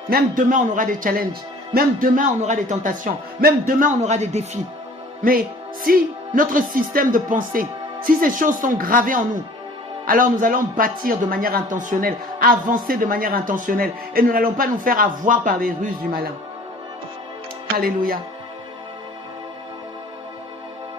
Même demain, on aura des challenges. Même demain, on aura des tentations. Même demain, on aura des défis. Mais si notre système de pensée, si ces choses sont gravées en nous, alors nous allons bâtir de manière intentionnelle, avancer de manière intentionnelle. Et nous n'allons pas nous faire avoir par les ruses du malin. Alléluia.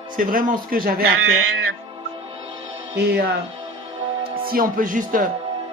C'est vraiment ce que j'avais à faire. Et si on peut juste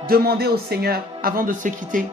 demander au Seigneur, avant de se quitter,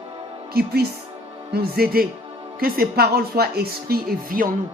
qu'il puisse nous aider, que ses paroles soient esprit et vie en nous,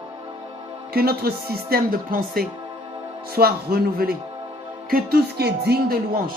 que notre système de pensée soit renouvelé, que tout ce qui est digne de louange,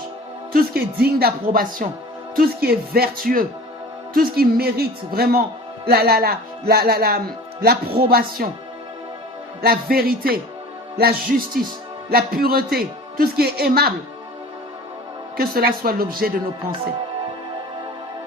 tout ce qui est digne d'approbation, tout ce qui est vertueux, tout ce qui mérite vraiment l'approbation, la vérité, la justice, la pureté, tout ce qui est aimable, que cela soit l'objet de nos pensées.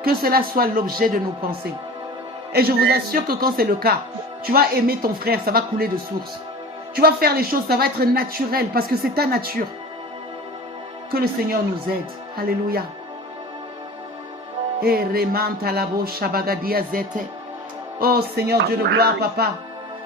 Que cela soit l'objet de nos pensées. Et je vous assure que quand c'est le cas, tu vas aimer ton frère, ça va couler de source. Tu vas faire les choses, ça va être naturel parce que c'est ta nature. Que le Seigneur nous aide. Alléluia. Oh Seigneur Dieu de gloire, Papa.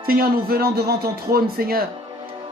Seigneur, nous venons devant ton trône, Seigneur.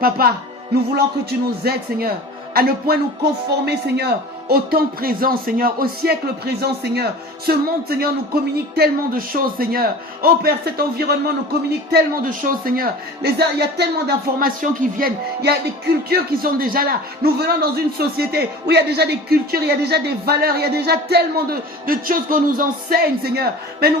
Papa, nous voulons que tu nous aides, Seigneur, à ne point nous conformer, Seigneur, au temps présent, Seigneur, au siècle présent, Seigneur. Ce monde, Seigneur, nous communique tellement de choses, Seigneur. Oh Père, cet environnement nous communique tellement de choses, Seigneur. Il y a tellement d'informations qui viennent. Il y a des cultures qui sont déjà là. Nous venons dans une société où il y a déjà des cultures, il y a déjà des valeurs, il y a déjà tellement de choses qu'on nous enseigne, Seigneur. Mais nous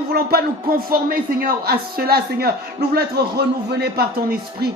ne voulons pas nous conformer, Seigneur, à cela, Seigneur. Nous voulons être renouvelés par ton esprit.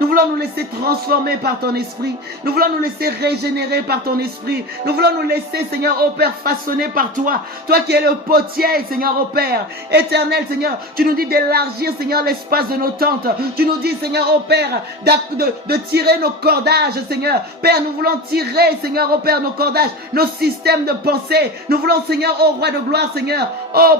Nous voulons nous laisser transformer par ton esprit. Nous voulons nous laisser régénérer par ton esprit. Nous voulons nous laisser, Seigneur, ô Père, façonner par toi. Toi qui es le potier, Seigneur, ô Père. Éternel, Seigneur, tu nous dis d'élargir, Seigneur, l'espace de nos tentes. Tu nous dis, Seigneur, ô Père, de tirer nos cordages, Seigneur. Père, nous voulons tirer, Seigneur, ô Père, nos cordages, nos systèmes de pensée. Nous voulons, Seigneur, ô Roi de gloire, Seigneur, ô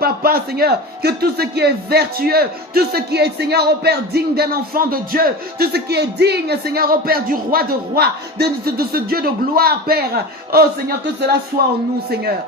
Papa, Seigneur, que tout ce qui est vertueux, tout ce qui est, Seigneur, ô Père, digne d'un enfant de Dieu, tout ce qui est digne, Seigneur, ô Père, du roi de rois, de ce Dieu de gloire, Père. Oh Seigneur, que cela soit en nous, Seigneur.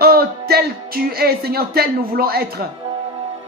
Oh, tel tu es, Seigneur, tel nous voulons être.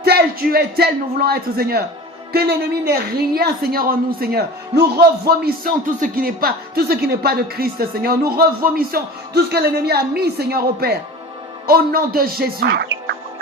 Tel tu es, tel nous voulons être, Seigneur. Que l'ennemi n'ait rien, Seigneur, en nous, Seigneur. Nous revomissons tout ce qui n'est pas, de Christ, Seigneur. Nous revomissons tout ce que l'ennemi a mis, Seigneur, ô Père. Au nom de Jésus.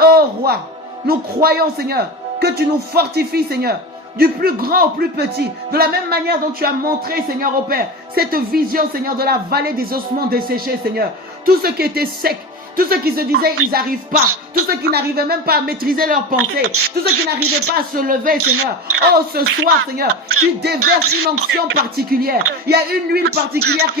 Oh Roi, nous croyons, Seigneur, que tu nous fortifies, Seigneur. Du plus grand au plus petit, de la même manière dont tu as montré, Seigneur, ô Père, cette vision, Seigneur, de la vallée des ossements desséchés, Seigneur. Tout ce qui était sec, tous ceux qui se disaient ils n'arrivent pas, tous ceux qui n'arrivaient même pas à maîtriser leurs pensées, tous ceux qui n'arrivaient pas à se lever, Seigneur. Oh, ce soir, Seigneur, tu déverses une onction particulière. Il y a une huile particulière qui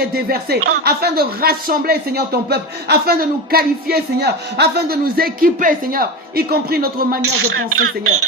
est déversée afin de rassembler, Seigneur, ton peuple, afin de nous qualifier, Seigneur, afin de nous équiper, Seigneur, y compris notre manière de penser, Seigneur.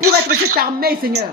Pour être cette armée, Seigneur,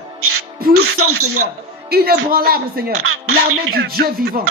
puissante, Seigneur, inébranlable, Seigneur, l'armée du Dieu vivant.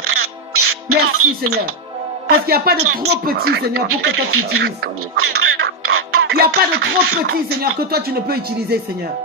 Merci, Seigneur. Parce qu'il n'y a pas de trop petit, Seigneur, pour que toi tu utilises. Il n'y a pas de trop petit, Seigneur, que toi tu ne peux utiliser, Seigneur.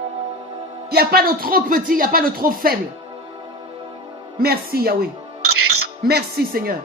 Il n'y a pas de trop petit, il n'y a pas de trop faible. Merci, Yahweh. Merci, Seigneur.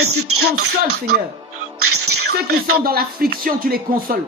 Et tu consoles, Seigneur. Ceux qui sont dans l'affliction, tu les consoles.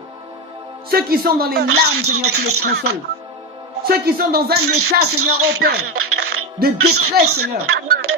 Ceux qui sont dans les larmes, Seigneur, tu les consoles. Ceux qui sont dans un état, Seigneur, ô Père, de détresse, Seigneur,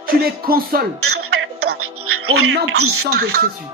tu les consoles. Au nom puissant de Jésus.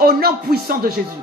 Au nom puissant de Jésus.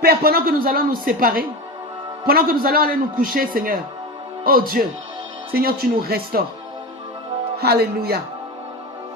Père, pendant que nous allons nous séparer, pendant que nous allons aller nous coucher, Seigneur, oh Dieu, Seigneur, tu nous restaures. Alléluia.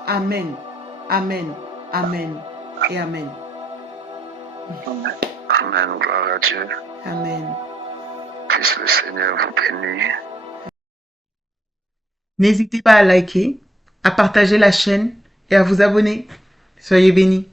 Amen. Amen. Amen. Et Amen. Amen. Gloire à Dieu. Amen. Puisse le Seigneur vous bénir. N'hésitez pas à liker, à partager la chaîne et à vous abonner. Soyez bénis.